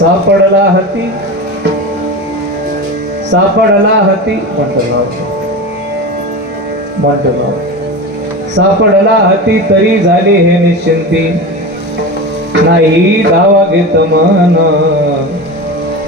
सापडला हती म्हटलं सापडला हती तरी झाले हे निश्चिंती नाही दावा घेत मन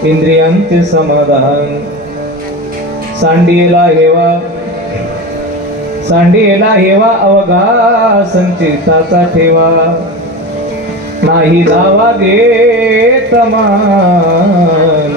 इंद्रियांचे समाधान सांडियेला हेवा अवघा संचिताचा ठेवा नाही दावा घेत मन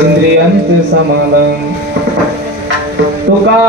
इंद्रियांचे समाधान तुका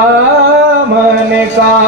म्हणे काम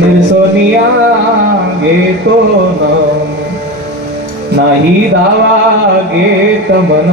निर्सोनिया घेतो नाही दावा घेत मन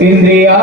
इंद्रियांचे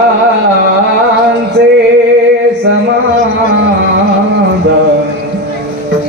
समाधान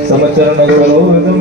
समचरण सरोदम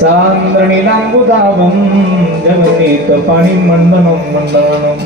सांद्रणी लांबुदाभम जगनीत पाणी मंडनम मंडनम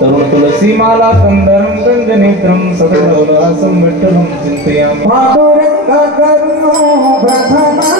तरुण तुलसी माला कंदरम गंजनेत्रम सदगौलासम विठ्ठलम चिंतयामि पादुरंग करुणो प्रथमनम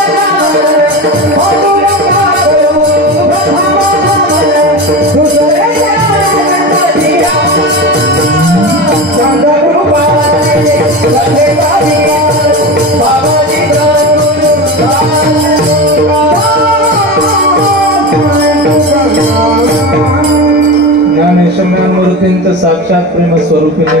ज्ञानेशम्यामूर्तिं साक्षात् प्रेम स्वरूपिणे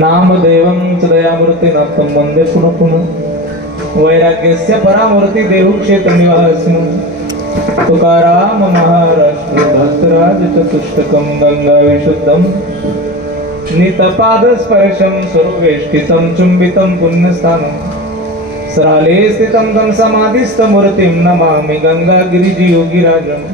नामदेवं च दयामूर्ति नाथं वन्दे पुनः पुनः वैराग्यस्य परामूर्ति देवक्षेत्र निवासिनं तुकाराम महाराष्ट्र भक्तराज चतुष्टकं गंगा विशुद्धं नितपादस्पर्शं सर्वेष्टितं चुंबितं पुण्यस्थानं सराले स्थितं तं समाधिस्थमूर्तिं नमामि गंगागिरियोगिराजम्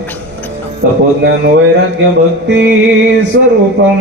तपोज्ञान वैराग्य भक्ति स्वरूपम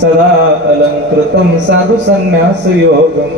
सदा अलंकृतं साधु संन्यास योगम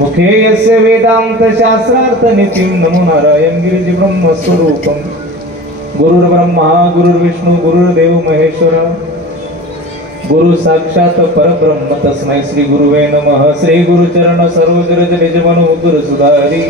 मुखे यस्य वेदांत शास्त्रार्थ नितिं नमो नारायण गिरिजि ब्रह्म स्वरूपम गुरुर्ब्रह्मा गुरुर्विष्णु गुरुर्देव महेश्वर गुरु साक्षात परब्रह्म तस्मै श्री गुरुवे नमः श्री गुरुचरण सरोज रज निज मनो गुरु सुधारी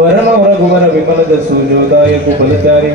वरण रघुवर विमल जसु जोदाय कुबलचारी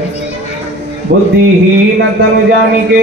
बुद्धिहीन तनु जानिके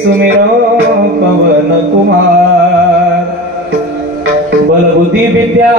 सुमिरो पवन कुमार बल बुद्धि विद्या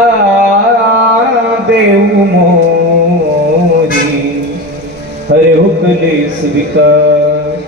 देव मोरी हरे हुक्लेश विकार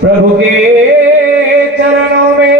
प्रभु के चरणों में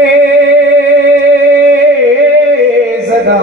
सदा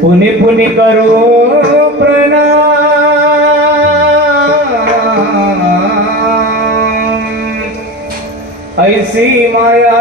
पुनि पुनि करो प्रणाम ऐसी माया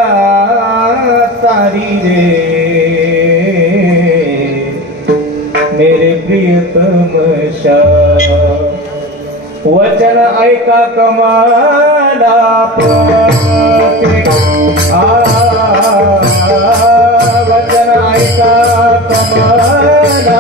तारी रे मेरे प्रियतम शाह वचन ऐका कमाला वचन ऐका कमाला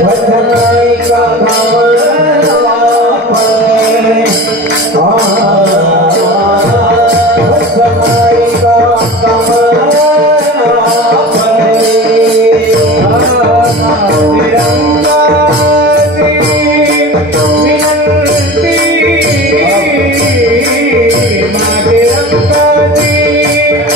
वचन ऐका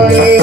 Hare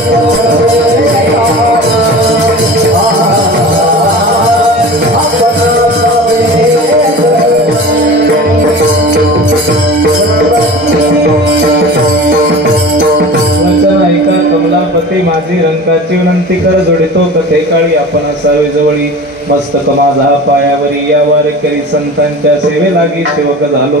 काळी माझी रंकाची विनंती कर जोडितो कथे काळी आपण असावे जवळी मस्तक माझा पायावरी या वारकरी संतांच्या सेवे लागी सेवक झालो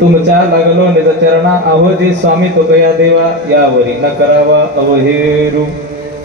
तुमच्या लागलो निज चरणा अवधी स्वामी तो गया देवा यावरी न करावा अवहेरू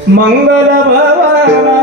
मंगल भवाना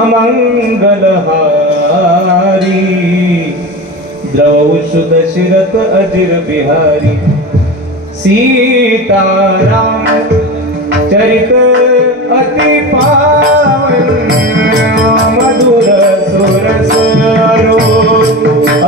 अमंगल हारी द्रव शुद्ध शिरत अजिर बिहारी सीताराम चरित अति पावन मधुर सुरस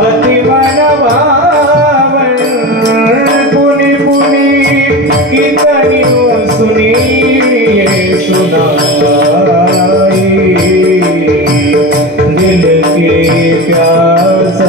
अति मन भावन पुनि पुनि कीर्तनी सुनी सुनाई दिल के प्यास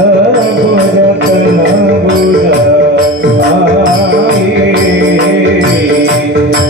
बुझत न बुझाई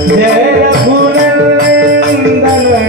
जय रघुनंदन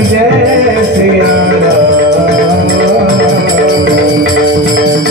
जय सिया राम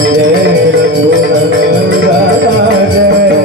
जय रघुनंदन जय सिया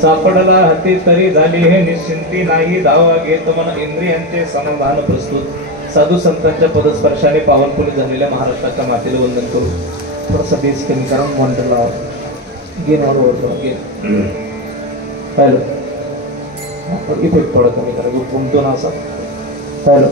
सापडला हाती तरी झाली हे निश्चिंती नाही धावा घेत मन इंद्रियांचे समाधान प्रस्तुत साधू संतांच्या पदस्पर्शाने पावनपुरी झालेल्या महाराष्ट्राच्या मातेला वंदन करू थोडंसं बेस कमी करा मॉनिटरला गेन हॅलो इफेक्ट थोडा कमी करा घुमतो ना असा हॅलो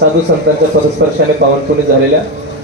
साधू संतांच्या पदस्पर्शाने पावनपुरी झालेल्या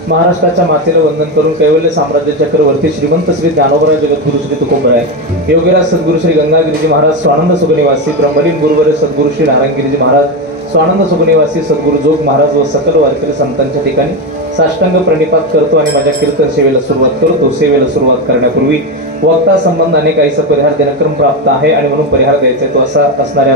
महाराष्ट्राच्या मातेला वंदन करून कैवल्य साम्राज्य चक्रवर्ती श्रीमंत श्री ज्ञानोबराय जगद्गुरु श्री तुकोबराय योगीराज सद्गुरु श्री गंगागिरीजी महाराज स्वानंद सुखनिवासी ब्रह्मलीन गुरुवर्य सद्गुरु श्री नारायणगिरीजी महाराज स्वानंद सुखनिवासी सद्गुरु जोग महाराज व सकल वारकरी संतांच्या ठिकाणी साष्टांग प्रणिपात करतो आणि माझ्या कीर्तन सेवेला सुरुवात करतो सेवेला सुरुवात करण्यापूर्वी वक्ता संबंधाने काहीसा परिहार देणक्रम प्राप्त आहे आणि म्हणून परिहार द्यायचा तो असा असणाऱ्या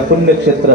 पुण्यक्षेत्र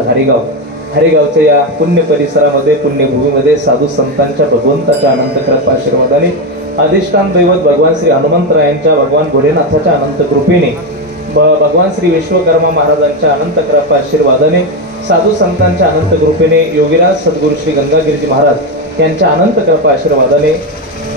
हरिगावच्या या पुण्य परिसरामध्ये पुण्यभूमीमध्ये साधू संतांच्या भगवंताच्या अनंत कृपाशीर्वादाने अधिष्ठान दैवत भगवान श्री हनुमंतरायांच्या भगवान भोलेनाथाच्या अनंत कृपेने भगवान श्री विश्वकर्मा महाराजांच्या अनंत कृपाशीर्वादाने साधू संतांच्या अनंत कृपेने योगीराज सद्गुरु श्री गंगागिरीजी महाराज यांच्या अनंत कृपाशीर्वादाने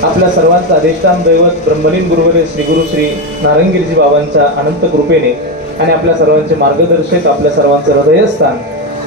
आपल्या सर्वांचं अधिष्ठान दैवत ब्रह्मलीन गुरुवर्य श्री गुरु श्री नारायणगिरीजी बाबांच्या अनंत कृपेने आणि आपल्या सर्वांचे मार्गदर्शक आपल्या सर्वांचं हृदयस्थान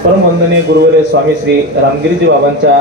परमवंदनीय गुरुवर्य स्वामी श्री रामगिरीजी बाबांच्या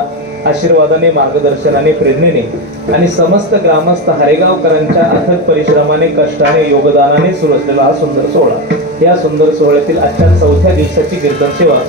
आशीर्वादाने मार्गदर्शनाने प्रेरणेने आणि समस्त ग्रामस्थ हरेगावकरांच्या अथक परिश्रमाने कष्टाने योगदानाने सुरू असलेला हा सुंदर सोहळा या सुंदर सोहळ्यातील आजच्या 4थ्या दिवसाची कीर्तन सेवा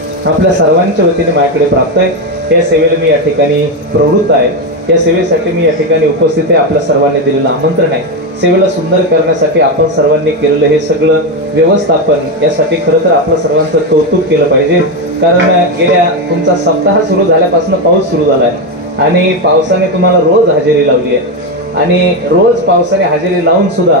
आपल्या सर्वांच्या वतीने माझ्याकडे प्राप्त आहे या सेवेला मी या ठिकाणी प्रवृत्त आहे या सेवेसाठी मी या ठिकाणी उपस्थित आहे आपल्या सर्वांनी दिलेलं आमंत्रण आहे सेवेला सुंदर करण्यासाठी आपण सर्वांनी केलेलं हे सगळं व्यवस्थापन यासाठी खरं तर आपलं सर्वांचं कौतुक केलं पाहिजे कारण गेल्या तुमचा सप्ताह सुरू झाल्यापासून पाऊस सुरू झालाय आणि पावसाने तुम्हाला रोज हजेरी लावली आहे आणि रोज पावसाने हजेरी लावून सुद्धा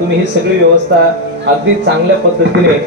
तुम्ही ही सगळी व्यवस्था अगदी चांगल्या पद्धतीने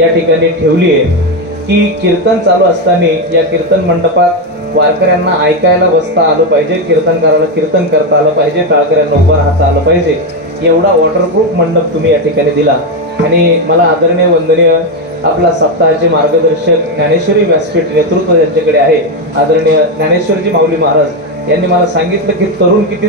या ठिकाणी ठेवली आहे की कीर्तन चालू असताना या कीर्तन मंडपात वारकऱ्यांना ऐकायला बसता आलं पाहिजे कीर्तनकाराला कीर्तन करता आलं पाहिजे टाळकऱ्यांना उभं राहता आलं पाहिजे एवढा वॉटरप्रूफ मंडप तुम्ही या ठिकाणी दिला आणि मला आदरणीय वंदनीय आपला सप्ताहाचे मार्गदर्शक ज्ञानेश्वरी व्यासपीठ नेतृत्व त्यांच्याकडे आहे आदरणीय ज्ञानेश्वरजी माऊली महाराज यांनी मला सांगितलं की तरुण किती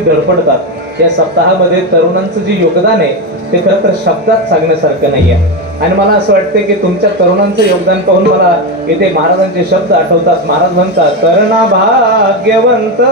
धडपडतात या सप्ताहामध्ये तरुणांचं जे योगदान आहे ते खरं तर शब्दात सांगण्यासारखं नाही आहे आणि मला असं वाटतं की तुमच्या तरुणांचं योगदान पाहून मला इथे महाराजांचे शब्द आठवतात महाराज म्हणतात तरणा भाग्यवंत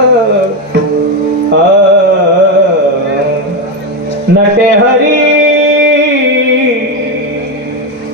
नटे हरी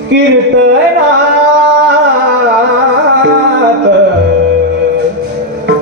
कीर्तनात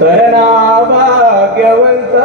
तरणा भाग्यवंत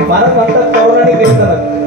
महाराज म्हणतात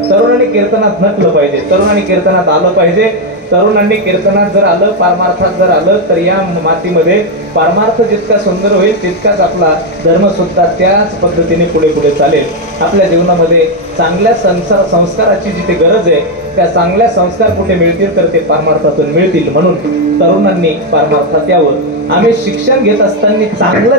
तरुणांनी कीर्तनात नटलं पाहिजे तरुणांनी कीर्तनात आलं पाहिजे तरुणांनी कीर्तनात जर आलं पारमार्थात जर आलं तर या मातीमध्ये पारमार्थ जितका सुंदर होईल तितकाच आपला धर्म सुद्धा त्याच पद्धतीने पुढे पुढे चालेल आपल्या जीवनामध्ये चांगल्या संस्काराची जिथे गरज आहे त्या चांगल्या संस्कार कुठे मिळतील तर ते पारमार्थातून मिळतील म्हणून तरुणांनी पारमार्थात यावं आम्ही शिक्षण घेत असताना चांगलं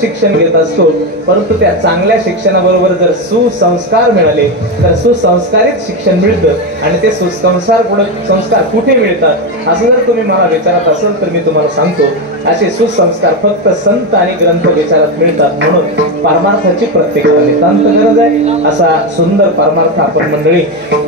शिक्षण घेत असतो परंतु त्या चांगल्या शिक्षणाबरोबर जर सुसंस्कार मिळाले तर सुसंस्कारित शिक्षण मिळतं आणि ते सुसंस्कार संस्कार कुठे मिळतात असं जर तुम्ही मला विचारत असाल तर मी तुम्हाला सांगतो असे सुसंस्कार फक्त संत आणि ग्रंथ विचारात मिळतात, म्हणून परमार्थाची प्रत्येकाला नितांत गरज आहे. असा सुंदर परमार्थ आपण मंडळी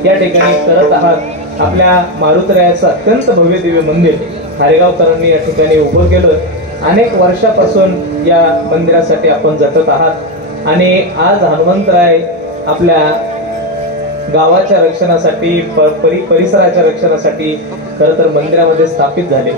या ठिकाणी करत आहात. आपल्या मारुतरायाचं अत्यंत भव्य दिव्य मंदिर हारेगावकरांनी या ठिकाणी उभं केलं. अनेक वर्षापासून या मंदिरासाठी आपण झटत आहात आणि आज हनुमंतराय आपल्या गावाच्या रक्षणासाठी परिसराच्या रक्षणासाठी खरं तर मंदिरामध्ये स्थापित झाले.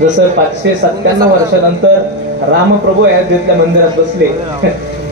जसं 597 वर्षानंतर रामप्रभू अयोध्येतल्या मंदिरात बसले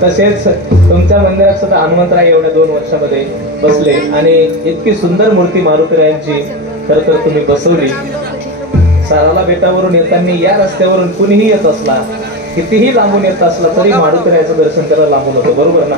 तसेच तुमच्या मंदिरात सुद्धा हनुमंतराय एवढ्या 2 वर्षामध्ये बसले आणि इतकी सुंदर मूर्ती मारुतीरायांची खरं तर तुम्ही बसवली. साराला बेटावरून येताना या रस्त्यावरून कुणीही येत असला, कितीही लांबून येत असला तरी मारुतीरायाचं दर्शन करायला लांबून होतं, बरोबर ना?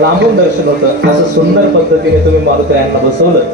लांबून दर्शन होतं. असं सुंदर पद्धतीने तुम्ही मारुतीरायांना बसवलं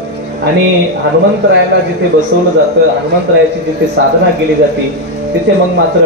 आणि हनुमंतरायाला जिथे बसवलं जातं, हनुमंतरायाची जिथे साधना केली जाते तिथे मग मात्र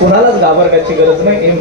कुणालाच घाबरण्याची गरज नाही. हे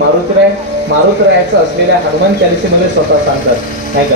मारुतीरायाचं असलेल्या हनुमान चालिसेमध्ये स्वतः सांगतात, नाही का?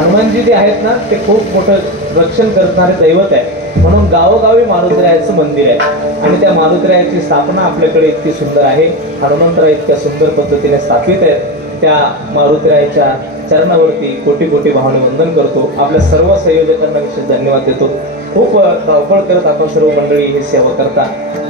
हनुमानजी जे आहेत ना ते खूप मोठं रक्षण करणारे दैवत आहे, म्हणून गावोगावी मारुतीरायाचं मंदिर आहे आणि त्या मारुतीरायाची स्थापना आपल्याकडे इतकी सुंदर आहे. हनुमंतराय इतक्या सुंदर पद्धतीने स्थापित आहेत. त्या मारुतीरायाच्या चरणावरती कोटी कोटी भावने वंदन करतो. आपल्या सर्व संयोजकांना विशेष धन्यवाद देतो. खूप धावपळ करत आपण सर्व मंडळी ही सेवा करता.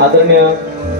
आदरणीय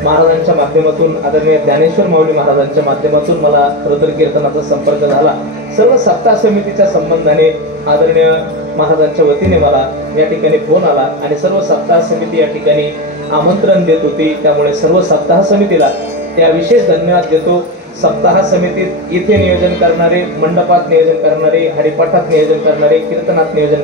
महाराजांच्या माध्यमातून, आदरणीय ज्ञानेश्वर माऊली महाराजांच्या माध्यमातून मला खरंतर कीर्तनाचा संपर्क झाला. सर्व सप्ताह समितीच्या संबंधाने आदरणीय महाराजांच्या वतीने मला या ठिकाणी फोन आला आणि सर्व सप्ताह समिती या ठिकाणी आमंत्रण देत होती. त्यामुळे सर्व सप्ताह समितीला त्या विशेष धन्यवाद देतो. सप्ताह समितीत इथे नियोजन करणारे, मंडपात नियोजन करणारे, हरिपाठात नियोजन करणारे, कीर्तनात नियोजन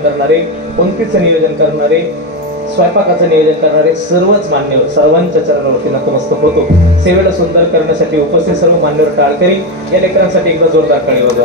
करणारे, पंक्तीचं नियोजन करणारे, स्वयंपाकाचं नियोजन करणारे सर्वच मान्यवर, सर्वांच्या चरणावरती नतमस्तक होतो. सेवेला सुंदर करण्यासाठी उपस्थित सर्व मान्यवर टाळकरी या लेकरांसाठी एकदा जोरदार टाळी वाजवा,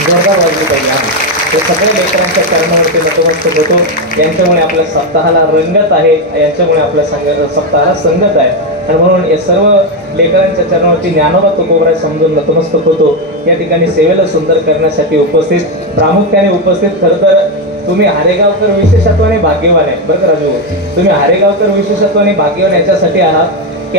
जोरदार वाजली पाहिजे. आम्ही हे सगळ्या लेकरांच्या चरणावरती नतमस्तक होतो. यांच्यामुळे आपल्या सप्ताहाला रंगत आहे, यांच्यामुळे आपल्या सप्ताहाला संगत आहे आणि म्हणून या सर्व लेकरांच्या चरणावरती ज्ञानोबा तुकोबराय समजून नतमस्तक होतो. या ठिकाणी सेवेला सुंदर करण्यासाठी उपस्थित, प्रामुख्याने उपस्थित, खरं तर तुम्ही हारेगावकर विशेषत्वाने भाग्यवान आहे बरं का राजू. तुम्ही हारेगावकर विशेषत्वाने भाग्यवान याच्यासाठी आहात की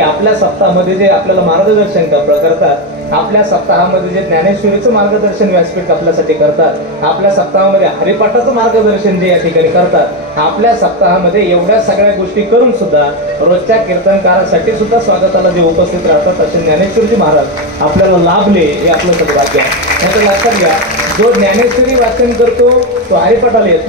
आपल्या सप्ताहामध्ये जे आपल्याला मार्गदर्शन करतात, आपल्या सप्ताहामध्ये जे ज्ञानेश्वरीचं मार्गदर्शन व्यासपीठ आपल्यासाठी करतात, आपल्या सप्ताहामध्ये हरिपाठाचं मार्गदर्शन जे या ठिकाणी करतात, आपल्या सप्ताहामध्ये एवढ्या सगळ्या गोष्टी करून सुद्धा रोजच्या कीर्तनकारासाठी सुद्धा स्वागताला जे उपस्थित राहतात असे ज्ञानेश्वरजी महाराज आपल्याला लाभले, हे आपलं सौभाग्य आहे. याचं लक्षात घ्या, जो ज्ञानेश्वरी वाचन करतो तो हरिपाठाला येत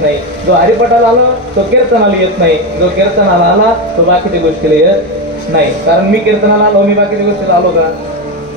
नाही, जो हरिपाठाला आला तो कीर्तनाला येत नाही, जो कीर्तनाला आला तो बाकीच्या गोष्टीला येत नाही. कारण मी कीर्तनाला आलो, मी बाकीच्या गोष्टीला आलो का?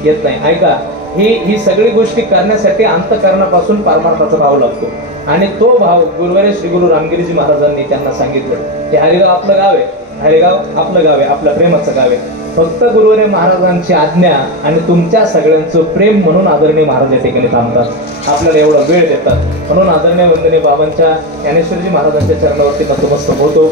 येत नाही. ऐका, ही सगळी गोष्टी करण्यासाठी अंतःकरणापासून परमार्थाचा भाव लागतो आणि तो भाव गुरुवारी श्री गुरु रामगिरीजी महाराजांनी त्यांना सांगितलं की हरिगाव आपलं गाव आहे, हरिगाव आपलं गाव आहे, आपल्या प्रेमाचं गाव आहे. फक्त गुरुवारी महाराजांची आज्ञा आणि तुमच्या सगळ्यांचं प्रेम म्हणून आदरणीय महाराज या ठिकाणी थांबतात, आपल्याला एवढा वेळ देतात. म्हणून आदरणीय वंदनीय बाबांच्या ज्ञानेश्वरजी महाराजांच्या चरणावरती नतमस्तक होतो.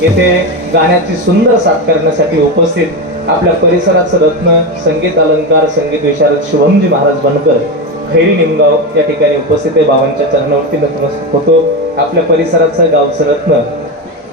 येथे गाण्याची सुंदर साथ करण्यासाठी उपस्थित आपल्या परिसराचं रत्न, संगीत अलंकार, संगीत विशारद शुभमजी महाराज बनकर, खैरी निमगाव या ठिकाणी उपस्थित आहे. बाबांच्या चरणावरती नतमस्तक होतो. आपल्या परिसराचं गावचं रत्न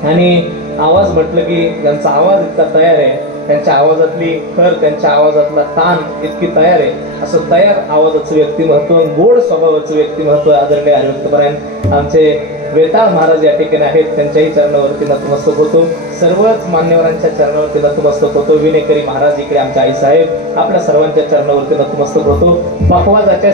आणि आवाज म्हटलं की त्यांचा आवाज इतका तयार आहे, त्यांच्या आवाजातली खर, त्यांच्या आवाजातला ताण इतकी तयार आहे, असं तयार आवाजाचं व्यक्तिमत्व, गोड स्वभावाचं व्यक्तिमत्व आदरणीय हरिभक्तपरायण आमचे वेताळ महाराज या ठिकाणी आहेत. त्यांच्याही चरणावरती नतमस्तक होतो. सर्वच मान्यवरांच्या चरणावरती नतमस्तक होतो. विनेकरी महाराज इकडे आमचे आईसाहेब आपल्या सर्वांच्या चरणावरती नतमस्तक होतो. पखवाजाच्या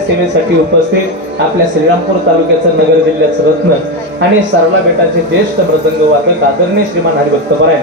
सेवेसाठी उपस्थित आपल्या श्रीरामपूर तालुक्याचं, नगर जिल्ह्याचं रत्न आणि सरला बेटाचे ज्येष्ठ मृदंग वादक आदरणीय श्रीमान हरिभक्तपरायण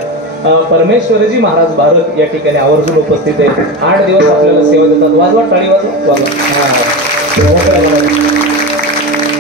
परमेश्वरजी महाराज भारत या ठिकाणी आवर्जून उपस्थित आहेत. 8 दिवस आपल्याला सेवा देतात. वाजवा टाळी, वाजवा. मोकळ्या मनाने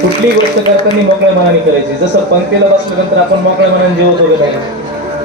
कुठलीही गोष्ट करताना मोकळ्या मनाने करायची. जसं पंक्तीला बसल्यानंतर आपण मोकळ्या मनाने जेवत वगैरे नाही,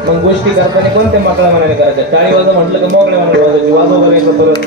मग गोष्टी करताना कोणत्या मोकळ्या मनाने करायच्या. टाळी वाजवा म्हटलं की मोकळ्या मनाने वाजायची, वाजव वगैरे परत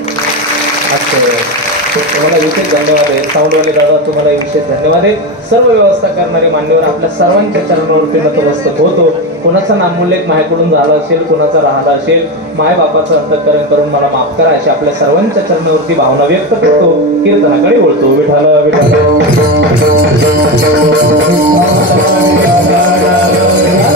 असं. तुम्हाला विशेष धन्यवाद आहे. साऊंडवाले दादा तुम्हाला विशेष धन्यवाद आहे. सर्व व्यवस्था करणारे मान्यवर आपल्या सर्वांच्या चरणावरती नतमस्तक होतो. कोणाचा नामोल्लेख माझ्याकडून झाला असेल, कोणाचा राहिला असेल, माय बापाचं अंतःकरण करून मला माफ करा अशी आपल्या सर्वांच्या चरणावरती भावना व्यक्त करतो. कीर्तनाकडे वळतो. विठाल विठाल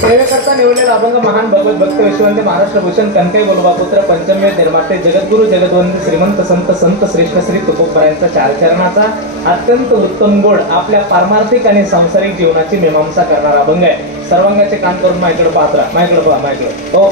सेवेकरता निवडलेला पालक भक्त विश्ववंत महाराष्ट्र भूषण कनकाई गोलबा पुत्र पंचमे निर्माते जगद्गुरु जगद्वंदी श्रीमंत संत संत श्रेष्ठ श्री तुकोबरायांचा चार चरणाचा अत्यंत उत्तम गोड आपल्या पारमार्थिक आणि सांसारिक जीवनाची मीमांसा करणारा अभंग आहे. सर्वांगाचे कान करून माझ्याकडे पाहत राहा. माझ्याकडे पहा, माझ्याकडे हो,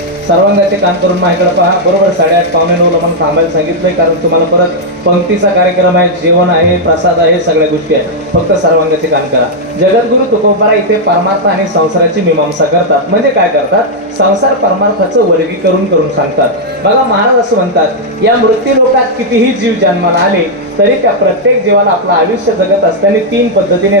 सर्वांगाचे कान करून माझ्याकडे पहा. बरोबर 8:30 पावणे 9 ला मला थांबायला सांगितलंय, कारण तुम्हाला परत पंक्तीचा कार्यक्रम आहे, जेवण आहे, प्रसाद आहे, सगळ्या गोष्टी आहेत. फक्त सर्वांगाचे कान करा. जगद्गुरु तुकोबरा इथे परमार्थ आणि संसाराची मीमांसा करतात. म्हणजे काय करतात? संसार परमार्थाचं वर्गीकरण करून सांगतात. बघा, महाराज असं म्हणतात, या मृत्यू लोकात कितीही जीव जन्माला आले तरी त्या प्रत्येक जीवाला आपलं आयुष्य जगत असताना 3 पद्धतीने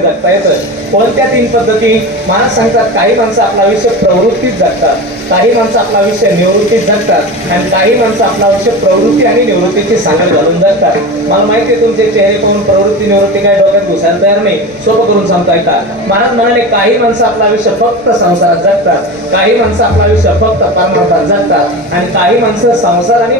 जगता येतं. कोणत्या 3 पद्धती? महाराज सांगतात, काही माणसं आपलं आयुष्य प्रवृत्तीत जगतात, काही माणसं आपलं आयुष्य निवृत्तीत जगतात आणि काही माणसं आपलं आयुष्य प्रवृत्ती आणि निवृत्तीची सांगड घालून जगतात. मला माहिती आहे तुमचे चेहरे पाहून प्रवृत्ती निवृत्ती काय डोक्यात घुसायला तयार नाही. सोपं करून सांगता येतात. महाराज म्हणाले, काही माणसं आपलं आयुष्य फक्त संसारात जगतात, काही माणसं आपलं आयुष्य फक्त परमार्थात जगतात आणि काही माणसं संसार आणि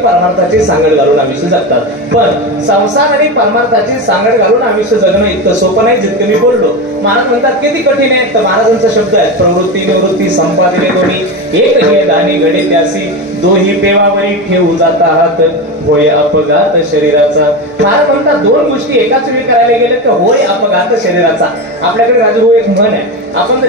परमार्थाची सांगड घालून आयुष्य जगतात. पण संसार आणि परमार्थाची सांगड घालून आयुष्य जगणं इतकं सोपं नाही जितकं मी बोललो. महाराज म्हणतात किती कठीण आहे. तर महाराजांचा शब्द आहे, प्रवृत्ती निवृत्ती संपादिले दोन्ही एक हे दाणी घडे त्यासी दोही पेवावरी ठेवू जाता हात होय अपघात शरीराचा. महाराज म्हणतात 2 गोष्टी एकाच वेळी करायला गेले तर होय अपघात शरीराचा. आपल्याकडे राजू एक म्हण आहे, आपण जर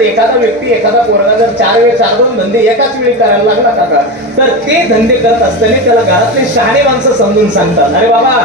एखादा व्यक्ती एखादा पोरगा जर 4-2 धंदे एकाच वेळी करायला लागला काका, तर ते धंदे करत असताना त्याला घरातले शहाणे माणसं समजून सांगतात, अरे बाबा,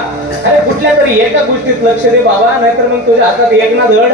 अरे कुठल्या तरी एका गोष्टीत लक्ष दे बाबा, नाहीतर मग तुझ्या हातात एक ना धड,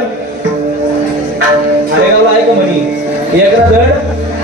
अरे गावला ऐक म्हणी, एक ना धड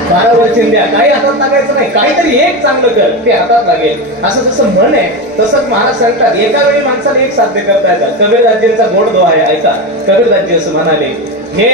12 वर चिंध्या, काही हातात लागायचं नाही, काहीतरी एक चांगलं कर, ते हातात लागेल. असं जसं म्हण आहे तसंच महाराज सांगतात, एका वेळी माणसाला एक साध्य करता येतात. कबीरदाजींचा गोड दोहा आहे, ऐका. कबीरदाजी असं म्हणाले, हे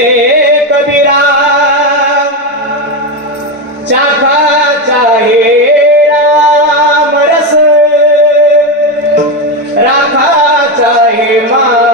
कबीरा चाखा चाहे राम रस राखा चाहे मान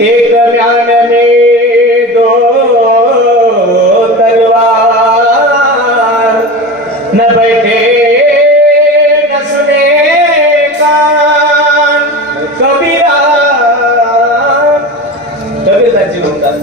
एक म्यान में 2 तलवार न बैठे न सुने कान. कबीरा कबीरदाजी म्हणतात,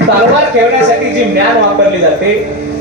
तलवार ठेवण्यासाठी जी म्यान वापरली जाते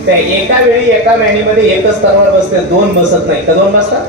त्या एका वेळी एका म्यानीमध्ये एकच तलवार बसते, 2 बसत नाही. का 2 बसतात?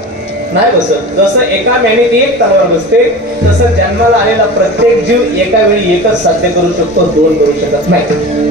नाही बसत. जसं एका म्यानीत एक तलवार बसते तसं जन्माला आलेला प्रत्येक जीव एका वेळी एकच साध्य करू शकतो, 2 करू शकत नाही.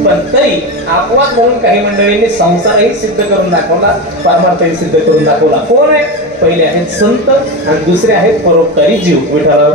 पण तरी अपवाद म्हणून काही मंडळींनी संसारही सिद्ध करून दाखवला, परमार्थही सिद्ध करून दाखवला. कोण आहे? पहिले आहेत संत आणि दुसरे आहेत परोपकारी जीव. विठ्ठल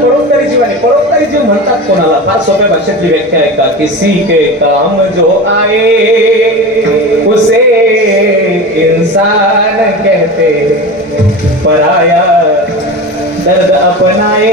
परोपकारी जीवाने, परोपकारी जीव म्हणतात कोणाला? फार सोप्या भाषेतली व्याख्या आहे का, किसी के काम जो आए उसे इंसान कहते, पराया दर्द अपनाए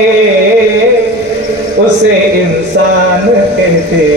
उसे इंसान कहते.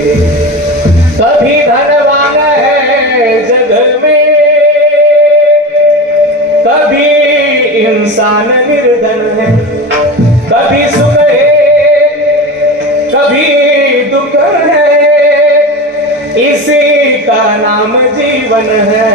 कभी धनवान है जग में, कभी इंसान निर्धन है, कभी सुख है कभी दुख है, इसी का नाम जीवन है.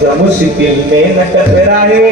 जो मुश्किल में न टकराए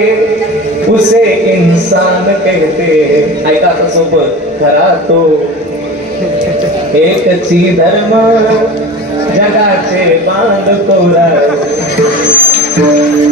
उसे इंसान कहते. ऐका आता सोबत, खरा तो एकची धर्म जगाचे बांध कोरा.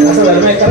असं धर्म आहे का?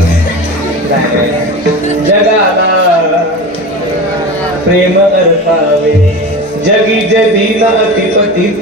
जगाला प्रेम अर्पावे, जगी जे दीन अतिपतित,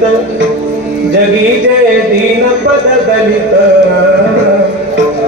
जगी जे दीन पद दलित,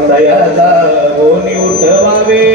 तयाला कोणी उठवावे,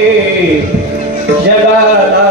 जगाला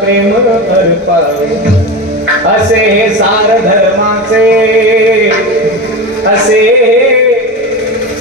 प्रेम अर्पावे. असे सार धर्माचे, असे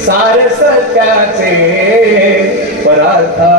सार सत्याचे परार्था,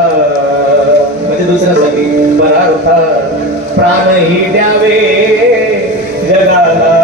म्हणजे दुसऱ्यासाठी परार्था प्राणही द्यावे, जगाला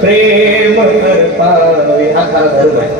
प्रेम अर्पावे. हा खरा धर्म आहे,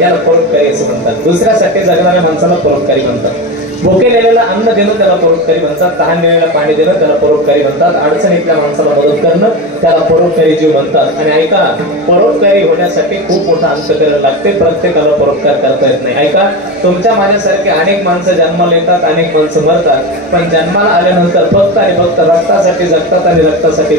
याला परोपकारी असं म्हणतात. दुसऱ्यासाठी जगणाऱ्या माणसाला परोपकारी म्हणतात. भुकेलेल्याला अन्न देणं त्याला परोपकारी म्हणतात, तहानलेल्याला पाणी देणं त्याला परोपकारी म्हणतात, अडचणीतल्या माणसाला मदत करणं त्याला परोपकारी जीव म्हणतात. आणि ऐका, परोपकारी होण्यासाठी खूप मोठा अंतकरण लागते, प्रत्येकाला परोपकार करता येत नाही. ऐका, तुमच्या माझ्यासारखे अनेक माणसं जन्माला येतात, अनेक माणसं मरतात, पण जन्माला आल्यानंतर फक्त आणि फक्त रक्तासाठी जगतात आणि रक्तासाठी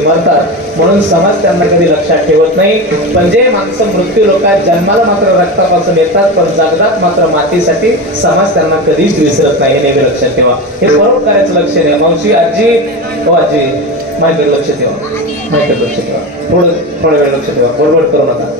मरतात, म्हणून समाज त्यांना कधी लक्षात ठेवत नाही. पण जे माणसं मृत्यू लोकात जन्माला मात्र रक्तापासून येतात पण जगतात मात्र मातीसाठी, समाज त्यांना कधीच विसरत नाही. हे नेहमी लक्षात ठेवा, हे परोपकाराचं लक्षण आहे. मावशी, आजी, हो आजी, माझ्याकडे लक्ष ठेवा, माझ्याकडे लक्ष ठेवा, थोडा वेळ लक्ष ठेवा, बडबड करू नका,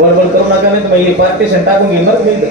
बडबड करू नका, नाही तर पार्टिशन टाकून घेईन बरं मिळतं.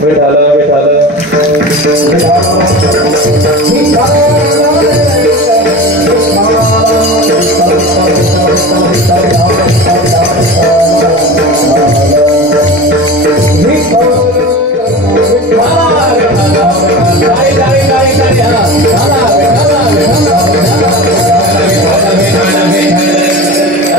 भेटालं भेटालं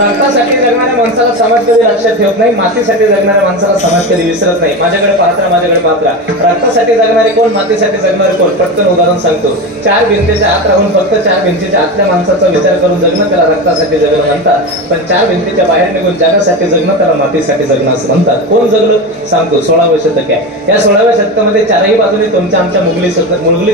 रक्तासाठी जगणाऱ्या माणसाला समाज कधी लक्षात ठेवत नाही, मातीसाठी जगणाऱ्या माणसाला समाज कधी विसरत नाही. माझ्याकडे पाहत्रा, माझ्याकडे पाहत्रा. रक्तासाठी जगणारे कोण, मातीसाठी जगणारे कोण? पटकन उदाहरण सांगतो. 4 भिंतीच्या आत राहून फक्त 4 भिंतीच्या आतल्या माणसाचा विचार करून जगणं त्याला रक्तासाठी जगणं म्हणतात, पण 4 भिंतीच्या बाहेर निघून जगासाठी जगणं त्याला मातीसाठी जगणं असं म्हणतात. कोण जगलं सांगतो. 16वे शतक आहे. या 16व्या शतकामध्ये चारही बाजूने तुमच्या आमच्या मुघली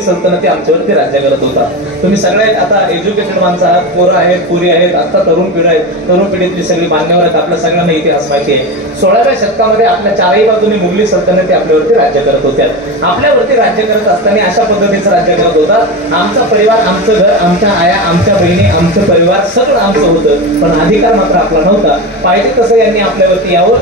सल्तनती आमच्यावरती राज्य करत होता. तुम्ही सगळे आता एज्युकेटेड माणसं आहात, पोरं आहेत, पुरी आहेत, आता तरुण पिढी आहेत, तरुण पिढीतली सगळी मान्यवर आहेत, आपल्या सगळ्यांना इतिहास माहिती आहे. 16व्या शतकामध्ये आपल्या चारही बाजूने मुघली सल्तनती आपल्यावरती राज्य करत होत्या. आपल्यावरती राज्य करत असताना अशा पद्धतीचं राज्य करत होता. आमचा परिवार, आमचं घर, आमच्या आया, आमच्या बहिणी, आमचं परिवार सगळं आमचं होतं, पण अधिकार मात्र आपला नव्हता. पाहिजे तसं यांनी आपल्यावरती यावं,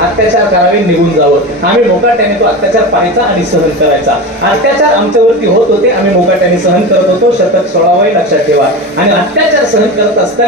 अत्याचार करावे, निघून जावं. आम्ही मोकाट्याने तो अत्याचार पाहायचा आणि सहन करायचा. अत्याचार आमच्यावरती होत होते, आम्ही मोकाट्याने सहन करत होतो. शतक 16वे लक्षात ठेवा. आणि अत्याचार सहन करत असताना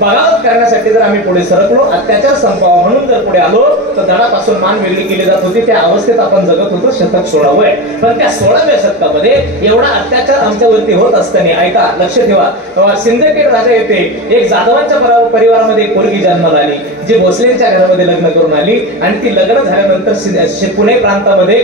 बगावत करण्यासाठी जर आम्ही पुढे सरकलो, अत्याचार संपवावा म्हणून जर पुढे आलो, तर धडापासून मान वेगळी केली जात होती. त्या अवस्थेत आपण जगत होतो. शतक 16वे. पण त्या 16व्या शतकामध्ये एवढा अत्याचार आमच्यावरती होत असताना, ऐका, लक्ष ठेवा, सिंदखेड राजा येथे एक जाधवांच्या परिवारामध्ये एक मुलगी जन्माला आली, जी भोसलेंच्या घरामध्ये लग्न करून आली. आणि ती लग्न झाल्यानंतर पुणे प्रांतामध्ये,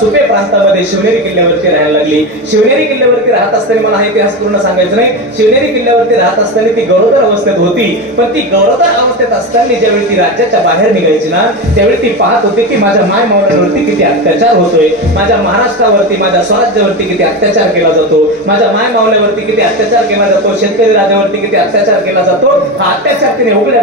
सुपे प्रांतामध्ये शिवनेरी किल्ल्यावरती राहायला लागली. शिवनेरी किल्ल्यावरती राहत असताना, मला हा इतिहास पूर्ण सांगायचं नाही, शिवनेरी किल्ल्यावरती राहत असताना ती गरोदर अवस्थेत होती. पण ती गरोदर अवस्थेत असताना ज्यावेळी ती राज्याच्या बाहेर निघायची ना, त्यावेळी ती पाहत होती की माझ्या माय मावळ्यांवरती किती अत्याचार होतोय, माझ्या महाराष्ट्रावरती, माझ्या स्वराज्यावरती किती अत्याचार केला जातो, माझ्या माय मावळ्यावरती किती अत्याचार केला जातो, शेतकरी राजावरती किती अत्याचार केला जातो. हा अत्याचार तिने उघड्या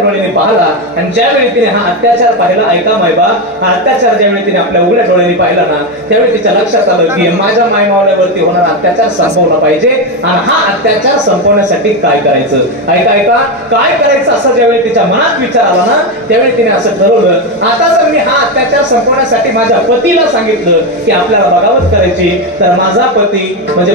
डोळ्याने पाहिला. आणि ज्यावेळी तिने हा अत्याचार पाहिला, ऐका मायबा, हा अत्याचार ज्यावेळी तिने आपल्या उघड्या डोळ्याने पाहिला ना, त्यावेळी तिच्या लक्षात आलं की माझ्या माय मावळ्यावरती होणारा अत्याचार संपवला पाहिजे. आणि हा अत्याचार संपवण्यासाठी काय करायचं, ऐका ऐका, काय करायचं असं ज्यावेळी तिच्या मनात विचार आला ना, त्यावेळी तिने असं ठरवलं, आता जर मी हा अत्याचार संपवण्यासाठी माझ्या पतीला सांगितलं की आपल्याला बगावत करायची, तर माझा पती म्हणजे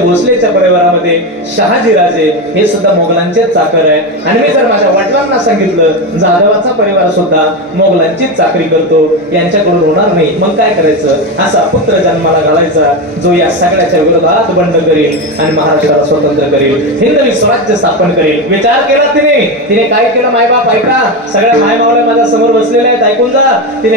भोसलेच्या परिवारामध्ये शहाजीराजे हे सुद्धा मोगलांचेच चाकर आहे. आणि मी जर माझ्या वडिलांना सांगितलं जाधवाचा परिवार सुद्धा मोगलांचीच चाकरी करतो, यांच्याकडून होणार नाही, मग काय करायचं, असा पुत्र जन्माला घालायचा जो या सगळ्याच्या विरोधात बंड करेल आणि महाराष्ट्राला स्वतंत्र करेल, हिंदवी स्वराज्य स्थापन करेल. विचार केला तिने काय केलं मायबाप, ऐका, सगळ्या माय मावल्या माझ्या समोर बसलेल्या आहेत, ऐकून जा. तिने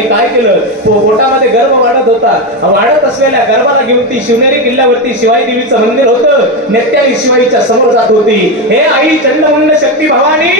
काय केलं, पोटामध्ये गर्भ वाढत होता, वाढत असलेल्या गर्भाला घेऊन ती शिवनेरी किल्ल्यावरती शिवाई देवीचं मंदिर होतं, नेत्याने शिवाईच्या समोर जात होती. हे आई चंडमुंड शक्ती भवानी,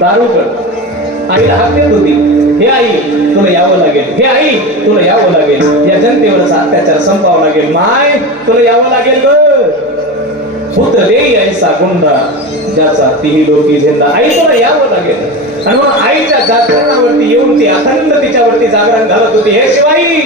दारुगड आईला हाक देत होती, हे आई तुला यावं लागेल, हे आई तुला यावं लागेल, या जनतेवरचा अत्याचार संपवावा लागेल, माय तुला यावं लागेल ग. पुत्र देई ऐसा गुंडा ज्याचा तिही लोकी झेंडा, आई तुला यावं लागेल. आणि मग आईच्या जागरणावरती येऊन ती अखंड तिच्यावरती जागरण घालत होती. हे शिवाई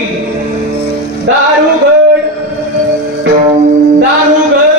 दारुगड दारुगड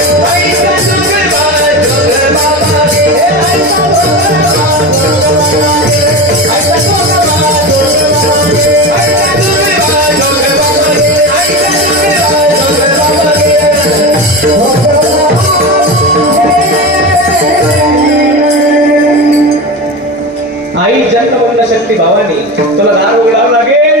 तुला दार उघडावं लागेल.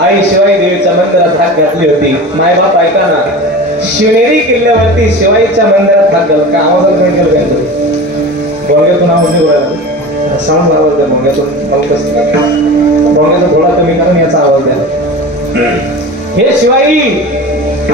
आई शिवाई देवीच्या मंदिरात हात घातली होती. मायबाप ऐका ना, शिवनेरी किल्ल्यावरती शिवाईच्या मंदिरात हात घाल का आवाज भोंग्यातून आवाज नाही बोलायला साऊंड आवाज द्या. भोंग्याचा थोडा कमी करून याचा आवाज द्या. हे शिवाई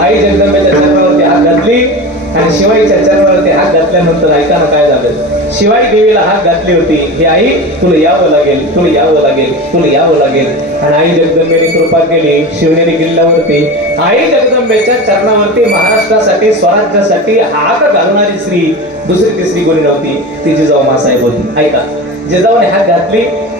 आई जगदंबेच्या चरणावरती हात घातली आणि शिवाईच्या चरणावरती हात घातल्यानंतर ऐकाना काय झालं. शिवाई देवीला हात घातली होती. हे आई तुला यावं लागेल, तुला यावं लागेल, तुला यावं लागेल. आणि आई जगदंबेने कृपा केली. शिवनेरी किल्ल्यावरती आई जगदंबेच्या चरणावरती महाराष्ट्रासाठी स्वराज्यासाठी हात घालणारी स्त्री दुसरी तिसरी कोणी नव्हती, ती जिजाऊ मासाहेब होती. ऐका, जिजाऊने हात घातली.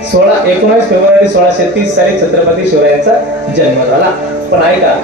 19 फेब्रुवारी 1630 साली छत्रपती शिवरायांचा जन्म झाला. पण ऐका,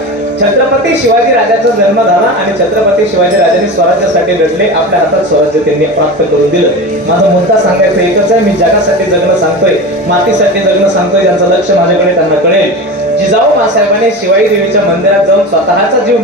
छत्रपती शिवाजी राजाचा जन्म झाला आणि छत्रपती शिवाजी राजांनी स्वराज्यासाठी लढले. आपल्या हातात स्वराज्य त्यांनी प्राप्त करून दिलं. माझा मुद्दा सांगायचा एकच आहे, मी जगासाठी जगणं सांगतोय, मातीसाठी जगणं सांगतोय. ज्यांचं लक्ष माझ्याकडे त्यांना कळेल. जिजाऊ मासाहेबांनी शिवाई देवीच्या मंदिरात जाऊन स्वतःचा जीव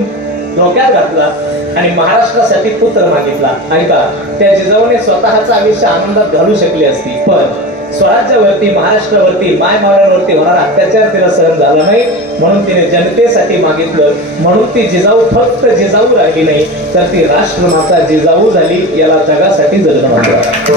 धोक्यात घातला आणि महाराष्ट्रासाठी पुत्र मागितला. ऐका, त्या जिजाऊने स्वतःचं आयुष्य आनंदात घालू शकली असती, पण स्वराज्यावरती महाराष्ट्रावरती मायमावळ्यांवरती होणारा अत्याचार तिला सहन झाला नाही, म्हणून तिने जनतेसाठी मागितलं. म्हणून ती जिजाऊ फक्त जिजाऊ राहिली नाही, तर ती राष्ट्रमाता जिजाऊ झाली. याला जगासाठी जगणं म्हणतात.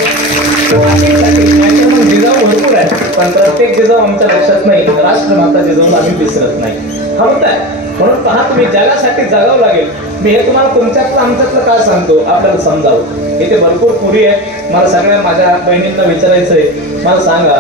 जिजाऊ भरपूर आहे, पण प्रत्येक जिजाऊ आमच्या लक्षात नाही. राष्ट्रमाता जिजाऊला आम्ही विसरत नाही. हा मुद्दा आहे. म्हणून पहा, तुम्ही जगासाठी जगावं लागेल. मी हे तुम्हाला तुमच्यातलं आमच्यातलं काय सांगतो आपल्याला समजावं. इथे भरपूर पुरी आहे. मला सगळ्या माझ्या बहिणींना विचारायचंय, मला सांगा,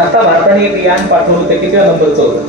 आता भारताने एक यान पाठवलं, ते किती नंबरचं होतं?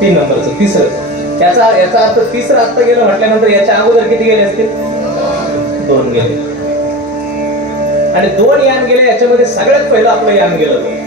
3 नंबरचं, तिसरं. याचा अर्थ तिसरं आत्ता गेलं म्हटल्यानंतर याच्या अगोदर किती गेले असतील? 2 गेले. आणि 2 यान गेले. याच्यामध्ये सगळ्यात पहिलं आपलं यान गेलं होतं.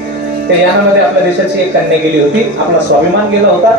त्या यानामध्ये आपल्या देशाची एक कन्या गेली होती. आपला स्वाभिमान गेला होता.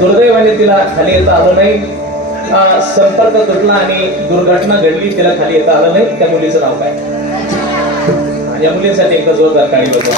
दुर्दैवाने तिला खाली येता आलं नाही. संपर्क तुटला आणि दुर्घटना घडली, तिला खाली येता आलं नाही. त्या मुलीचं नाव काय? या मुलींसाठी एकदा जोरदार टाळी वाजवा.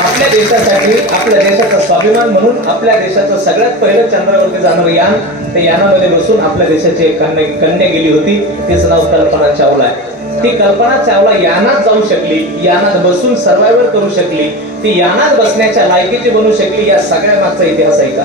आपल्या देशासाठी, आपल्या देशाचा स्वाभिमान म्हणून आपल्या देशाचं सगळ्यात पहिलं चंद्रावरती जाणारं यान, त्या यानामध्ये बसून आपल्या देशाची एक कन्या गेली होती. तिचं नाव कल्पना चावला आहे. ती कल्पना चावला यानात जाऊ शकली, यानात बसून सर्वायव्हर करू शकली, ती यानात बसण्याच्या लायकीची बनू शकली. या सगळ्या मागचा इतिहास आहे का?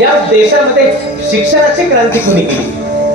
या देशामध्ये शिक्षणाची क्रांती कोणी केली?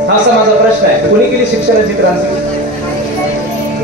हा असा माझा प्रश्न आहे. कोणी केली शिक्षणाची क्रांती?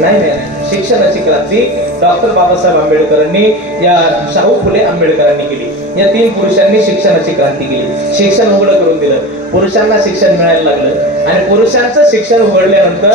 नाही, शिक्षणाची क्रांती डॉक्टर बाबासाहेब आंबेडकरांनी, या शाहू फुले आंबेडकरांनी केली. या 3 पुरुषांनी शिक्षणाची क्रांती केली. शिक्षण उघडं करून दिलं. पुरुषांना शिक्षण मिळायला लागलं आणि पुरुषांचं शिक्षण उघडल्यानंतर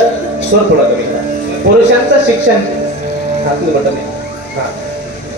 स्वर थोडा कमी करा. पुरुषांचं शिक्षण